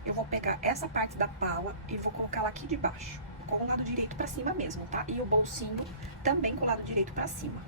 Eu vou pegar essa parte da pala e vou colocar ela aqui de baixo, com o lado direito pra cima mesmo, tá? E o bolsinho também com o lado direito pra cima.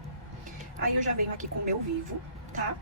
Aí eu já venho aqui com o meu vivo, tá?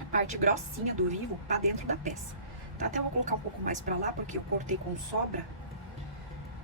A parte grossinha do vivo pra dentro da peça. Tá? Até eu vou colocar um pouco mais pra lá, porque eu cortei com sobra.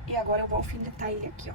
E agora eu vou alfinetar ele aqui, ó.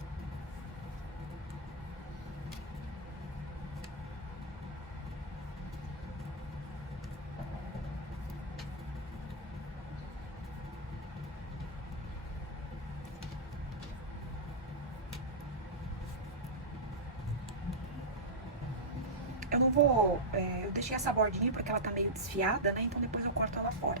Eu não vou... eu deixei essa bordinha porque ela tá meio desfiada, né? Então depois eu corto ela fora.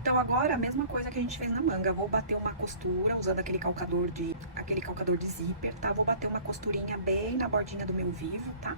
Então agora, a mesma coisa que a gente fez na manga. Eu vou bater uma costura usando aquele calcador de zíper, tá? Vou bater uma costurinha bem na bordinha do meu vivo, tá?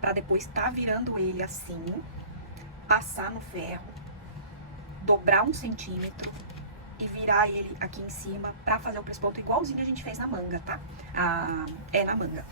Pra depois tá virando ele assim, passar no ferro, dobrar 1 centímetro e virar ele aqui em cima pra fazer o pesponto igualzinho a gente fez na manga, tá? Na manga.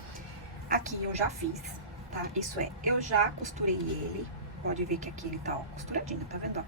Aqui eu já fiz, tá? Isso é, eu já costurei ele. Pode ver que aqui ele tá, ó, costuradinho, tá vendo,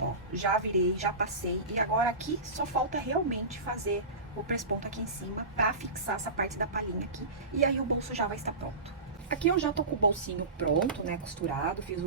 ó? Já virei, já passei. E agora aqui só falta realmente fazer o pesponto aqui em cima pra fixar essa parte da palhinha aqui. E aí o bolso já vai estar pronto. Aqui eu já tô com o bolsinho pronto, né, costurado. Fiz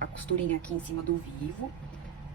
a costurinha aqui em cima do vivo,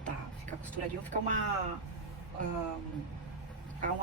tá? Fica costuradinho, fica um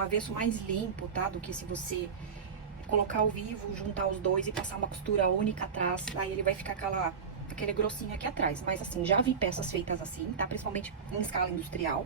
avesso mais limpo, tá? Do que se você colocar o vivo, juntar os dois e passar uma costura única atrás. Aí ele vai ficar aquele grossinho aqui atrás. Mas assim, já vi peças feitas assim, tá? Principalmente em escala industrial.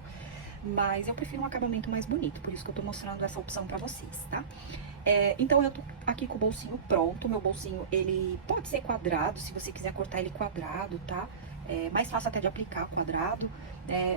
Mas eu prefiro um acabamento mais bonito, por isso que eu tô mostrando essa opção pra vocês, tá? Então eu tô aqui com o bolsinho pronto. Meu bolsinho, ele pode ser quadrado, se você quiser cortar ele quadrado, tá? É mais fácil até de aplicar quadrado.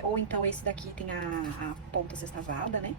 Ou então esse daqui tem a ponta sextavada, né?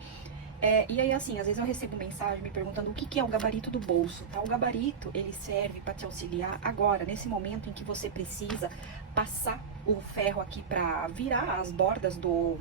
E aí, assim, às vezes eu recebo mensagem me perguntando o que é o gabarito do bolso, tá? O gabarito, ele serve para te auxiliar agora, nesse momento em que você precisa passar o ferro aqui para virar as bordas do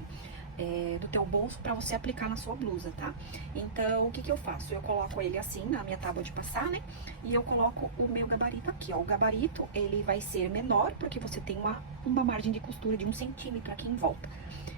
teu bolso para você aplicar na sua blusa, tá? Então, o que eu faço? Eu coloco ele assim na minha tábua de passar, né? E eu coloco o meu gabarito aqui, ó. O gabarito, ele vai ser menor porque você tem uma margem de costura de 1 centímetro aqui em volta.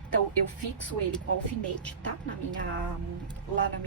Então, eu fixo ele com alfinete, tá? Lá na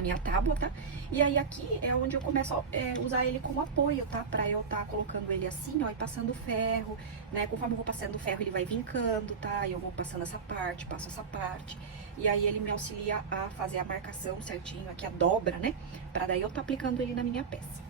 minha tábua, tá? E aí aqui é onde eu começo a usar ele como apoio, tá? Pra eu tá colocando ele assim, ó, e passando ferro, né? Conforme eu vou passando ferro, ele vai vincando, tá? E eu vou passando essa parte, passo essa parte. E aí ele me auxilia a fazer a marcação certinho, aqui a dobra, né? Pra daí eu tá aplicando ele na minha peça.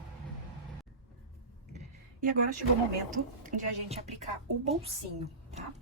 E agora chegou o momento de a gente aplicar o bolsinho, tá?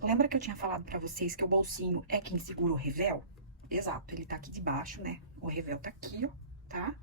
Lembra que eu tinha falado pra vocês que o bolsinho é quem segura o revel? Exato, ele tá aqui debaixo, né? O revel tá aqui, ó, tá?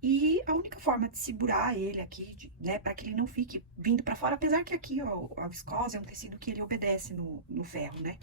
E a única forma de segurar ele aqui, né, pra que ele não fique vindo pra fora, apesar que aqui, ó, a viscose é um tecido que ele obedece no ferro, né?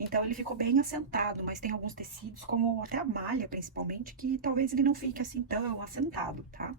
Então, ele ficou bem assentado, mas tem alguns tecidos, como até a malha, principalmente, que talvez ele não fique assim tão assentado, tá?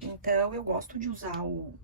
Então, eu gosto de usar o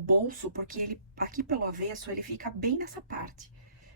bolso, porque ele, aqui pelo avesso, ele fica bem nessa parte,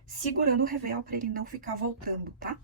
segurando o revel para ele não ficar voltando, tá?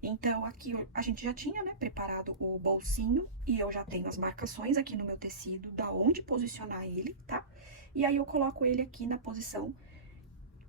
Então, aqui a gente já tinha, né, preparado o bolsinho e eu já tenho as marcações aqui no meu tecido, da onde posicionar ele, tá? E aí eu coloco ele aqui na posição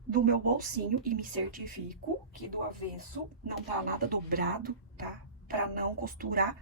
do meu bolsinho e me certifico que do avesso não tá nada dobrado, tá? Pra não costurar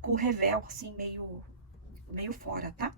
com o revel assim meio fora, tá?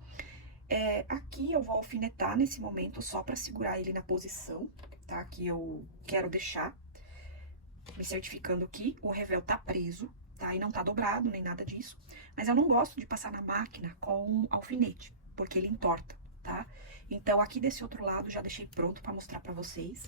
Aqui eu vou alfinetar nesse momento só pra segurar ele na posição, tá? Que eu quero deixar, me certificando que o revel tá preso, tá? E não tá dobrado, nem nada disso. Mas eu não gosto de passar na máquina com alfinete, porque ele entorta, tá? Então, aqui desse outro lado, já deixei pronto pra mostrar pra vocês.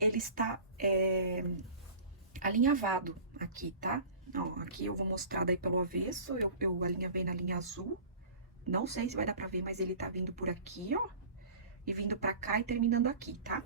Ele está alinhavado aqui, tá? Ó, aqui eu vou mostrar daí pelo avesso, eu alinhavei na linha azul, Não sei se vai dar pra ver, mas ele tá vindo por aqui, ó. E vindo pra cá e terminando aqui, tá?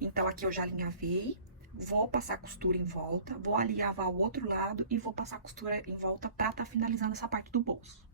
Então, aqui eu já alinhavei. Vou passar costura em volta. Vou alinhavar o outro lado e vou passar costura em volta pra tá finalizando essa parte do bolso.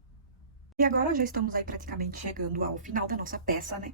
E agora já estamos aí praticamente chegando ao final da nossa peça, né?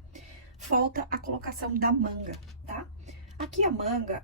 Falta a colocação da manga, tá? Aqui a manga,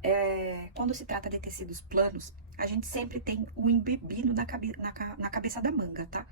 quando se trata de tecidos planos, a gente sempre tem o embebido na cabeça da manga, tá?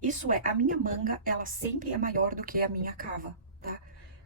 Isso é, a minha manga, ela sempre é maior do que a minha cava, tá?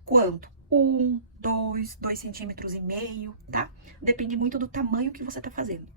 Quanto? 1, 2 centímetros e meio, tá? Depende muito do tamanho que você tá fazendo.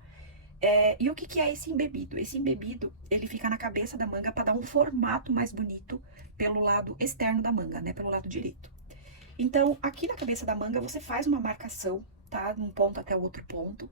E o que que é esse embebido? Esse embebido, ele fica na cabeça da manga para dar um formato mais bonito pelo lado externo da manga, né? Pelo lado direito. Então, aqui na cabeça da manga, você faz uma marcação, tá? De um ponto até o outro ponto,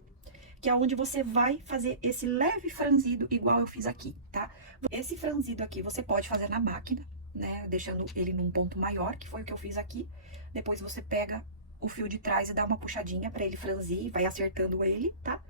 que é onde você vai fazer esse leve franzido, igual eu fiz aqui, tá? Esse franzido aqui, você pode fazer na máquina, né? Deixando ele num ponto maior, que foi o que eu fiz aqui. Depois você pega o fio de trás e dá uma puxadinha pra ele franzir, vai acertando ele, tá?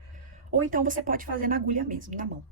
Ou então você pode fazer na agulha mesmo, na mão.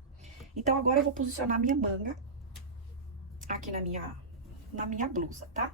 Então, agora eu vou posicionar minha manga aqui na minha blusa, tá?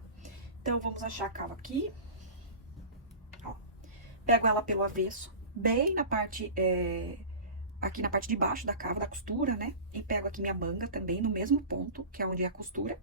Então, vamos achar a cava aqui. Ó, pego ela pelo avesso, bem na parte, aqui na parte de baixo da cava, da costura, né? E pego aqui minha manga também, no mesmo ponto, que é onde é a costura.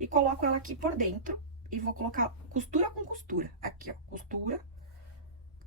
E coloco ela aqui por dentro. E vou colocar costura com costura. Aqui, ó, costura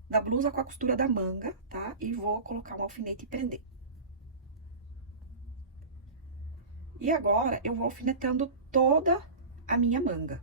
da blusa com a costura da manga, tá? E vou colocar um alfinete e prender. E agora, eu vou alfinetando toda a minha manga.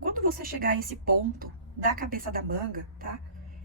Quando você chegar a esse ponto da cabeça da manga, tá?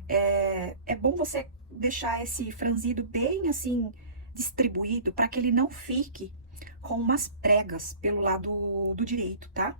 É bom você deixar esse franzido bem assim distribuído para que ele não fique com umas pregas pelo lado do direito, tá?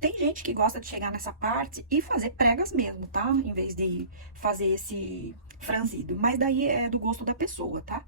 Tem gente que gosta de chegar nessa parte e fazer pregas mesmo, tá? Em vez de fazer esse franzido. Mas daí é do gosto da pessoa, tá?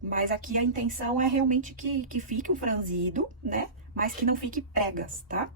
Mas aqui a intenção é realmente que fique um franzido, né? Mas que não fique pregas, tá?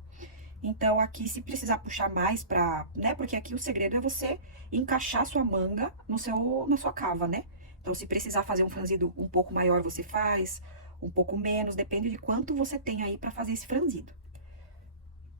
Então, aqui, se precisar puxar mais pra, né? Porque aqui o segredo é você encaixar sua manga na sua cava, né? Então, se precisar fazer um franzido um pouco maior, você faz, um pouco menos, depende de quanto você tem aí pra fazer esse franzido.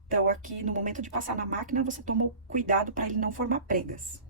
Então, aqui, no momento de passar na máquina, você toma o cuidado pra ele não formar pregas.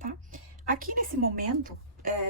Tá? Aqui, nesse momento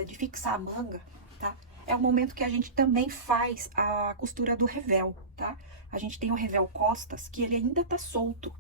de fixar a manga, tá? É o momento que a gente também faz a costura do revel, tá? A gente tem o revel costas, que ele ainda tá solto.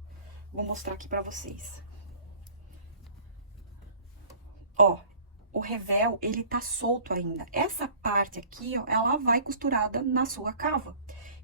Vou mostrar aqui pra vocês. Ó, o revel, ele tá solto ainda. Essa parte aqui, ó, ela vai costurada na sua cava.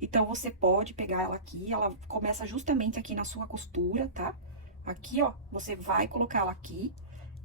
Então, você pode pegar ela aqui, ela começa justamente aqui na sua costura, tá? Aqui, ó, você vai colocar ela aqui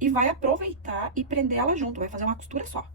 e vai aproveitar e prender ela junto, vai fazer uma costura só.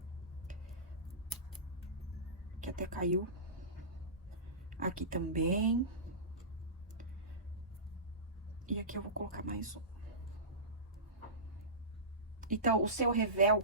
Aqui até caiu. Aqui também. E aqui eu vou colocar mais um. Então, o seu revel,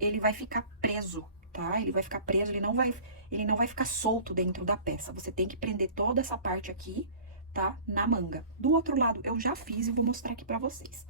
ele vai ficar preso, tá? Ele vai ficar preso, ele não vai ficar solto dentro da peça. Você tem que prender toda essa parte aqui, tá? Na manga. Do outro lado, eu já fiz e vou mostrar aqui pra vocês.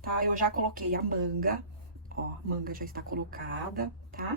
Tá? Eu já coloquei a manga, ó, a manga já está colocada, tá?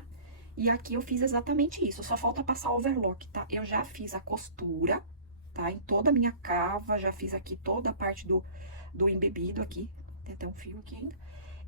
E aqui eu fiz exatamente isso, só falta passar o overlock, tá? Eu já fiz a costura, tá? Em toda a minha cava, já fiz aqui toda a parte do embebido aqui, tem até um fio aqui ainda.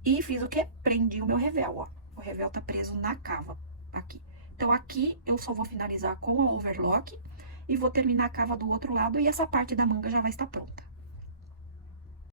E fiz o quê? Prendi o meu revel, ó. O revel tá preso na cava, aqui. Então, aqui eu só vou finalizar com a overlock e vou terminar a cava do outro lado e essa parte da manga já vai estar pronta.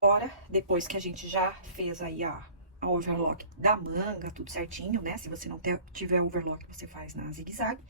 Agora, depois que a gente já fez aí a overlock da manga, tudo certinho, né? Se você não tiver overlock, você faz na zigue-zague.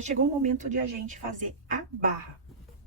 Chegou o momento de a gente fazer a barra,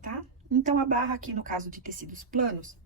tá? Então, a barra aqui, no caso de tecidos planos,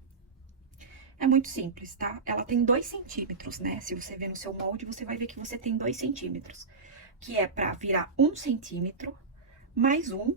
é muito simples, tá? Ela tem 2 centímetros, né? Se você ver no seu molde, você vai ver que você tem 2 centímetros. que é pra virar 1 centímetro, mais um,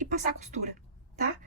e passar a costura, tá?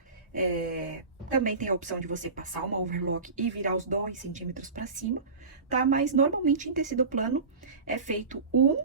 Também tem a opção de você passar uma overlock e virar os 2 centímetros pra cima, tá? Mas normalmente em tecido plano é feito 1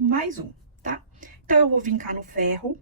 mais 1, tá? Então, eu vou vincar no ferro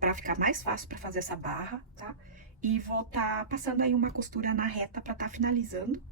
pra ficar mais fácil pra fazer essa barra, tá? E vou tá passando aí uma costura na reta pra tá finalizando.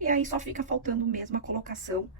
E aí, só fica faltando mesmo a colocação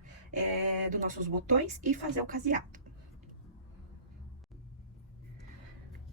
dos nossos botões e fazer o caseado.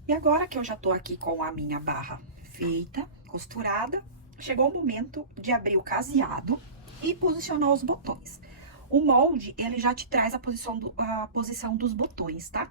E agora que eu já tô aqui com a minha barra feita, costurada, chegou o momento de abrir o caseado e posicionar os botões. O molde, ele já te traz a posição dos botões, tá?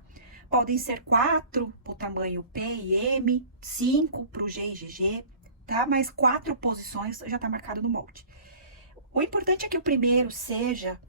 Podem ser 4 pro tamanho P e M, 5 pro G e GG, tá? Mas 4 posições já tá marcado no molde. O importante é que o primeiro seja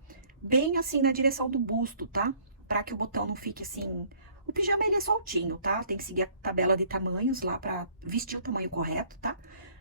bem assim na direção do busto, tá? Pra que o botão não fique assim... O pijama, ele é soltinho, tá? Tem que seguir a tabela de tamanhos lá pra vestir o tamanho correto, tá?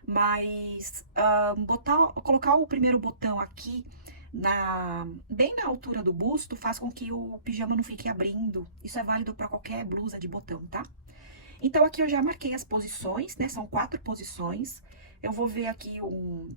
Mas colocar o primeiro botão aqui bem na altura do busto faz com que o pijama não fique abrindo. Isso é válido pra qualquer blusa de botão, tá? Então, aqui eu já marquei as posições, né? São 4 posições. Eu vou ver aqui um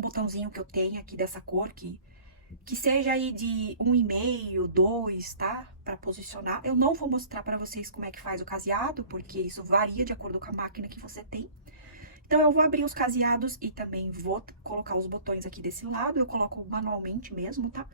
botãozinho que eu tenho aqui dessa cor que seja aí de 1,5, 2, tá? Pra posicionar. Eu não vou mostrar pra vocês como é que faz o caseado, porque isso varia de acordo com a máquina que você tem. Então, eu vou abrir os caseados e também vou colocar os botões aqui desse lado. Eu coloco manualmente mesmo, tá?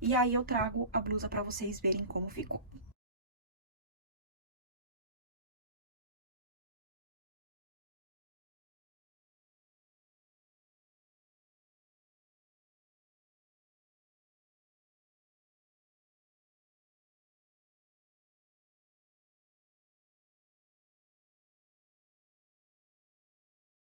E aí, eu trago a blusa pra vocês verem como ficou.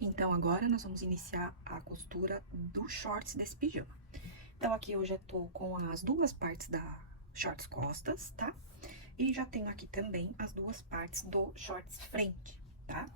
Então, agora nós vamos iniciar a costura do shorts desse pijama. Então, aqui eu já tô com as 2 partes da shorts costas, tá? E já tenho aqui também as 2 partes do shorts frente, tá?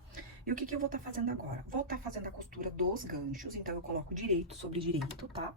E o que eu vou tá fazendo agora? Vou tá fazendo a costura dos ganchos, então eu coloco direito sobre direito, tá?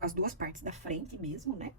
As 2 partes da frente mesmo, né?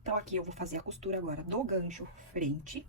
Então, aqui eu vou fazer a costura agora do gancho frente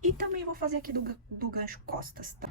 e também vou fazer aqui do gancho costas, tá?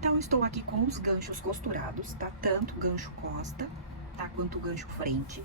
Então, eu estou aqui com os ganchos costurados, tá? Tanto o gancho costa, tá? Quanto o gancho frente.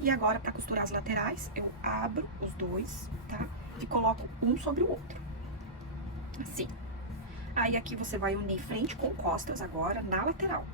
E agora, para costurar as laterais, eu abro os 2, tá? E coloco um sobre o outro. Assim. Aí, aqui você vai unir frente com costas agora na lateral.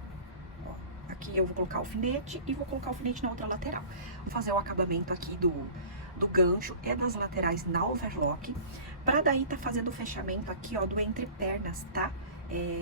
Ó, aqui eu vou colocar o alfinete e vou colocar o alfinete na outra lateral. Vou fazer o acabamento aqui do gancho e das laterais na overlock. Pra daí, tá fazendo o fechamento aqui, ó, do entrepernas, tá?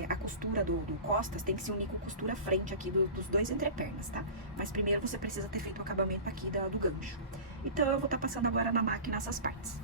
A costura do costas tem que se unir com costura frente aqui dos 2 entrepernas, tá? Mas primeiro você precisa ter feito o acabamento aqui do gancho. Então, eu vou estar passando agora na máquina essas partes.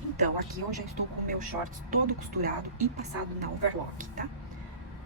Então, aqui eu já estou com o meu shorts todo costurado e passado na overlock, tá?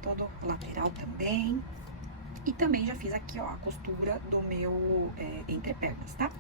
Todo lateral também. E também já fiz aqui, ó, a costura do meu entrepernas, tá?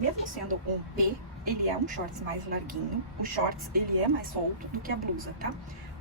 Mesmo sendo um P, ele é um shorts mais larguinho. O shorts, ele é mais solto do que a blusa, tá?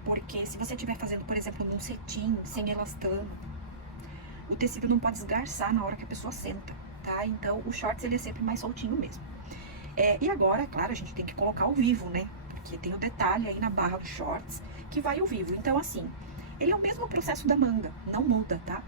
Porque se você estiver fazendo, por exemplo, num cetim, sem elastano, o tecido não pode esgarçar na hora que a pessoa senta, tá? Então, o shorts, ele é sempre mais soltinho mesmo. E agora, é claro, a gente tem que colocar o vivo, né? Porque tem o detalhe aí na barra do shorts que vai o vivo. Então, assim, ele é o mesmo processo da manga, não muda, tá?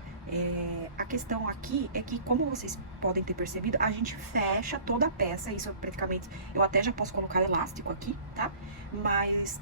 A questão aqui é que, como vocês podem ter percebido, a gente fecha toda a peça, isso praticamente, eu até já posso colocar elástico aqui, tá? Mas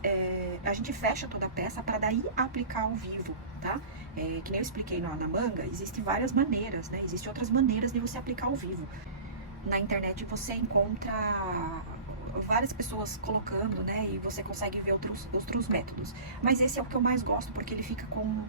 a gente fecha toda a peça para daí aplicar o vivo, tá? Que nem eu expliquei na manga, existem várias maneiras, né? Existem outras maneiras de você aplicar o vivo. Na internet você encontra várias pessoas colocando, né? E você consegue ver outros métodos. Mas esse é o que eu mais gosto, porque ele fica com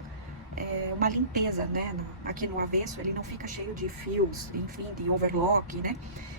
uma limpeza, né? Aqui no avesso ele não fica cheio de fios, enfim, de overlock, né?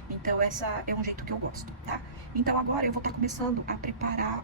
Então, essa é um jeito que eu gosto, tá? Então, agora eu vou estar começando a preparar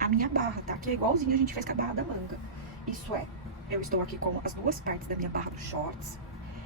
a minha barra, tá? Que é igualzinho a gente fez com a barra da manga. Isso é, eu estou aqui com as 2 partes da minha barra do shorts.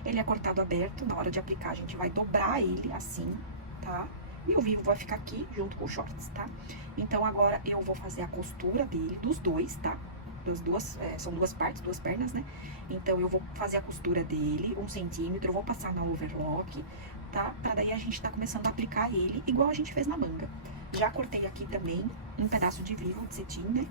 Ele é cortado aberto, na hora de aplicar a gente vai dobrar ele assim, tá? E o vivo vai ficar aqui junto com o shorts, tá? Então, agora eu vou fazer a costura dele, dos 2, tá? das duas, são duas partes, duas pernas, né? Então, eu vou fazer a costura dele, 1 centímetro, eu vou passar na overlock, tá? Pra daí a gente tá começando a aplicar ele, igual a gente fez na manga. Já cortei aqui também um pedaço de vivo, de cetim, né?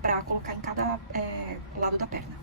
Pra colocar em cada lado da perna.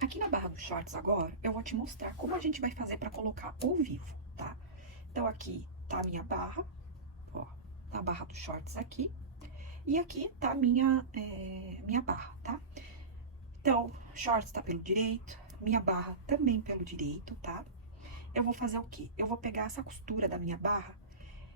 Aqui na barra dos shorts agora, eu vou te mostrar como a gente vai fazer pra colocar o vivo, tá? Então, aqui tá a minha barra, ó, tá a barra dos shorts aqui. E aqui tá a minha barra, tá? Então, shorts tá pelo direito, minha barra também pelo direito, tá? Eu vou fazer o quê? Eu vou pegar essa costura da minha barra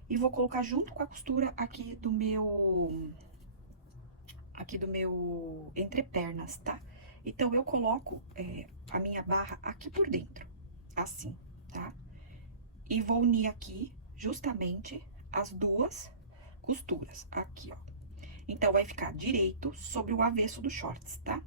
e vou colocar junto com a costura aqui do meu entrepernas, tá? Então, eu coloco a minha barra aqui por dentro, assim, tá? E vou unir aqui, justamente, as duas costuras, aqui, ó. Então, vai ficar direito sobre o avesso dos shorts, tá?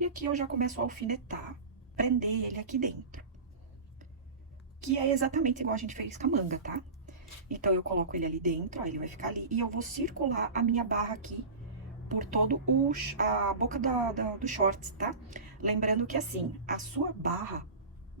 E aqui eu já começo a alfinetar, prender ele aqui dentro. Que é exatamente igual a gente fez com a manga, tá? Então, eu coloco ele ali dentro, ó, ele vai ficar ali. E eu vou circular a minha barra aqui por todo a boca dos shorts, tá? Lembrando que, assim, a sua barra,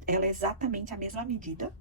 ela é exatamente a mesma medida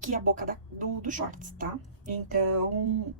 que a boca dos shorts, tá? Então,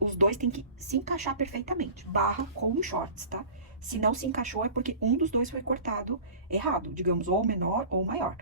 os dois tem que se encaixar perfeitamente, barra com shorts, tá? Se não se encaixou é porque um dos dois foi cortado errado, digamos, ou menor ou maior,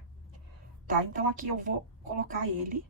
tá? Então, aqui eu vou colocar ele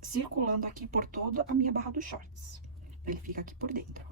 circulando aqui por toda a minha barra dos shorts. Ele fica aqui por dentro.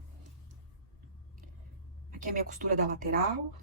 Aqui é a minha costura da lateral.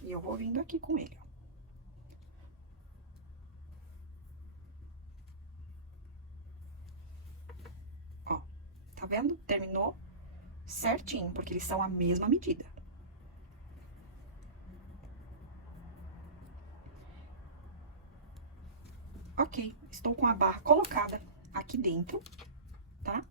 E eu vou vindo aqui com ele, ó. Ó, tá vendo? Terminou certinho, porque eles são a mesma medida. Ok, estou com a barra colocada aqui dentro, tá?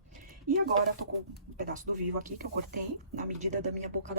E agora, eu tô com um pedaço do vivo aqui, que eu cortei, na medida da minha boca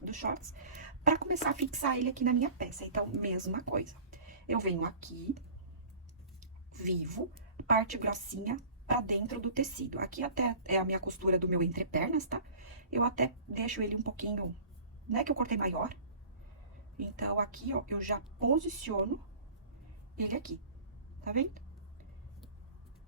dos shorts, pra começar a fixar ele aqui na minha peça. Então, mesma coisa. Eu venho aqui, vivo, parte grossinha pra dentro do tecido. Aqui até é a minha costura do meu entrepernas, tá? Eu até deixo ele um pouquinho, né, que eu cortei maior. Então, aqui, ó, eu já posiciono ele aqui, tá vendo?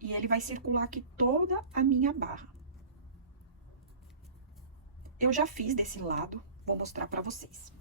E ele vai circular aqui toda a minha barra. Eu já fiz desse lado, vou mostrar pra vocês.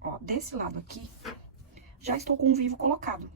Ó, desse lado aqui, já estou com o vivo colocado.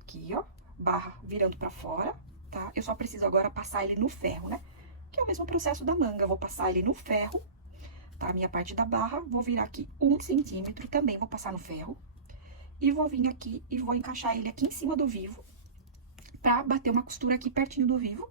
Aqui, ó, barra virando pra fora, tá? Eu só preciso agora passar ele no ferro, né? Que é o mesmo processo da manga. Eu vou passar ele no ferro, tá? A minha parte da barra, vou virar aqui 1 centímetro, também vou passar no ferro. E vou vir aqui e vou encaixar ele aqui em cima do vivo, pra bater uma costura aqui pertinho do vivo,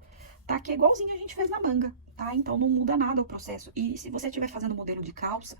tá? Que é igualzinho a gente fez na manga, tá? Então, não muda nada o processo. E se você estiver fazendo modelo de calça,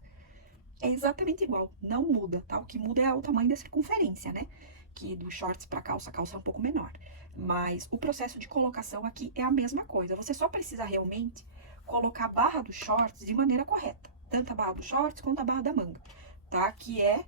é exatamente igual, não muda, tá? O que muda é o tamanho da circunferência, né? Que do shorts pra calça, a calça é um pouco menor. Mas o processo de colocação aqui é a mesma coisa. Você só precisa realmente colocar a barra dos shorts de maneira correta. Tanto a barra dos shorts quanto a barra da manga, tá? Que é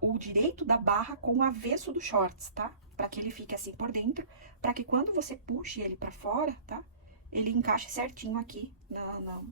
o direito da barra com o avesso dos shorts, tá? Pra que ele fique assim por dentro, pra que quando você puxe ele pra fora, tá? Ele encaixe certinho aqui,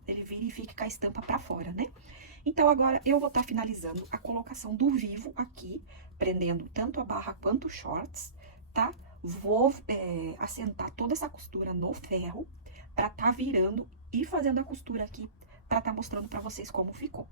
ele vire e fique com a estampa pra fora, né? Então, agora, eu vou estar finalizando a colocação do vivo aqui, prendendo tanto a barra quanto os shorts, tá? Vou assentar toda essa costura no ferro, pra tá virando e fazendo a costura aqui, pra tá mostrando pra vocês como ficou.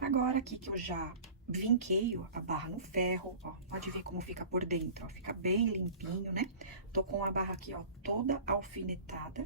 Agora, aqui que eu já vinqueio a barra no ferro, ó, pode ver como fica por dentro, ó, fica bem limpinho, né? Tô com a barra aqui, ó, toda alfinetada,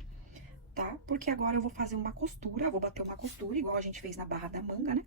tá? Porque agora eu vou fazer uma costura, vou bater uma costura, igual a gente fez na barra da manga, né?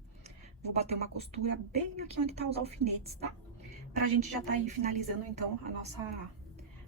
Vou bater uma costura bem aqui onde tá os alfinetes, tá? Pra gente já tá aí finalizando, então, a nossa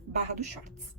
barra dos shorts.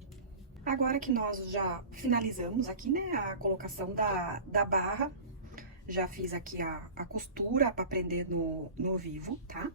Agora que nós já finalizamos aqui, né, a colocação da barra, já fiz aqui a costura pra prender no vivo, tá?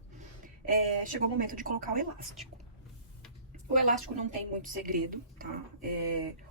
Chegou o momento de colocar o elástico. O elástico não tem muito segredo, tá?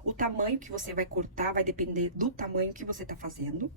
O tamanho que você vai cortar vai depender do tamanho que você tá fazendo.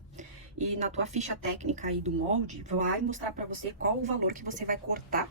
E na tua ficha técnica aí do molde, vai mostrar pra você qual o valor que você vai cortar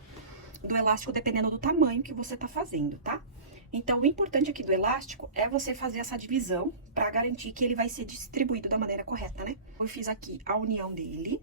do elástico dependendo do tamanho que você tá fazendo, tá? Então, o importante aqui do elástico é você fazer essa divisão pra garantir que ele vai ser distribuído da maneira correta, né? Eu fiz aqui a união dele.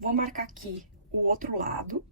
Vou marcar aqui o outro lado.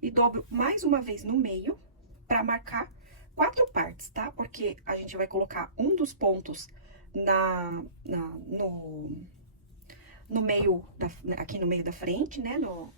E dobro mais uma vez no meio pra marcar 4 partes, tá? Porque a gente vai colocar um dos pontos no meio, aqui no meio da frente, né? No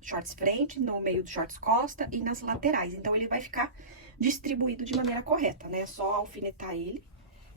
shorts frente, no meio do shorts costa e nas laterais. Então, ele vai ficar distribuído de maneira correta, né? É só alfinetar ele.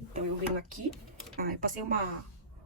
Então, eu venho aqui, eu passei uma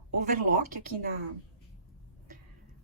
overlock aqui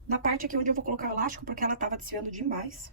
na parte aqui onde eu vou colocar o elástico, porque ela tava desfiando demais.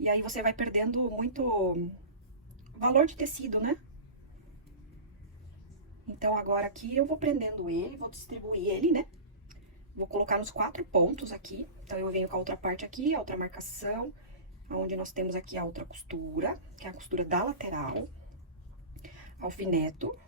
E aí, você vai perdendo muito valor de tecido, né? Então, agora aqui eu vou prendendo ele, vou distribuir ele, né? Vou colocar nos 4 pontos aqui. Então, eu venho com a outra parte aqui, a outra marcação, onde nós temos aqui a outra costura, que é a costura da lateral. Alfineto.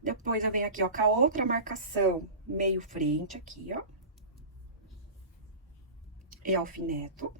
Depois, eu venho aqui, ó, com a outra marcação, meio frente aqui, ó. E alfineto.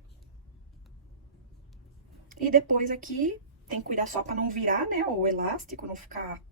E depois aqui, tem que cuidar só pra não virar, né, o elástico, não ficar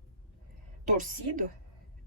torcido.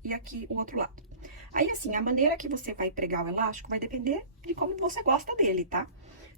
E aqui, o outro lado. Aí, assim, a maneira que você vai pregar o elástico vai depender de como você gosta dele, tá?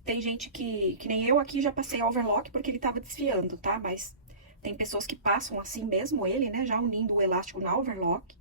Tem gente que nem eu aqui, já passei overlock porque ele tava desfiando, tá? Mas tem pessoas que passam assim mesmo ele, né? Já unindo o elástico na overlock.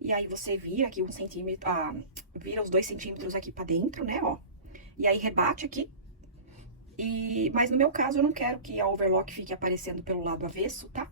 E aí, você vira aqui 1 centímetro, vira os 2 centímetros aqui pra dentro, né, ó. E aí, rebate aqui. Mas no meu caso, eu não quero que a overlock fique aparecendo pelo lado avesso, tá?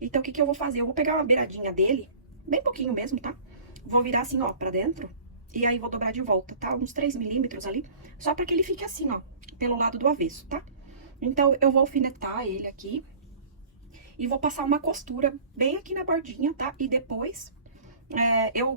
Então, o que que eu vou fazer? Eu vou pegar uma beiradinha dele, bem pouquinho mesmo, tá? Vou virar assim, ó, pra dentro. E aí, vou dobrar de volta, tá? Uns 3 milímetros ali, só pra que ele fique assim, ó, pelo lado do avesso, tá? Então, eu vou alfinetar ele aqui. E vou passar uma costura bem aqui na bordinha, tá? E depois,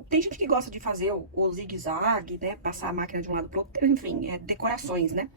tem gente que gosta de fazer o zigue-zague, né? Passar a máquina de um lado pro outro, enfim, decorações, né?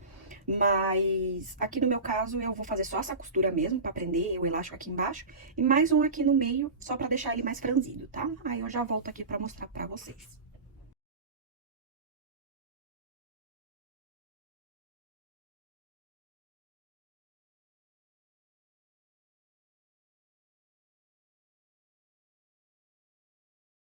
Mas aqui no meu caso, eu vou fazer só essa costura mesmo, pra prender o elástico aqui embaixo. E mais um aqui no meio, só pra deixar ele mais franzido, tá? Aí eu já volto aqui pra mostrar pra vocês.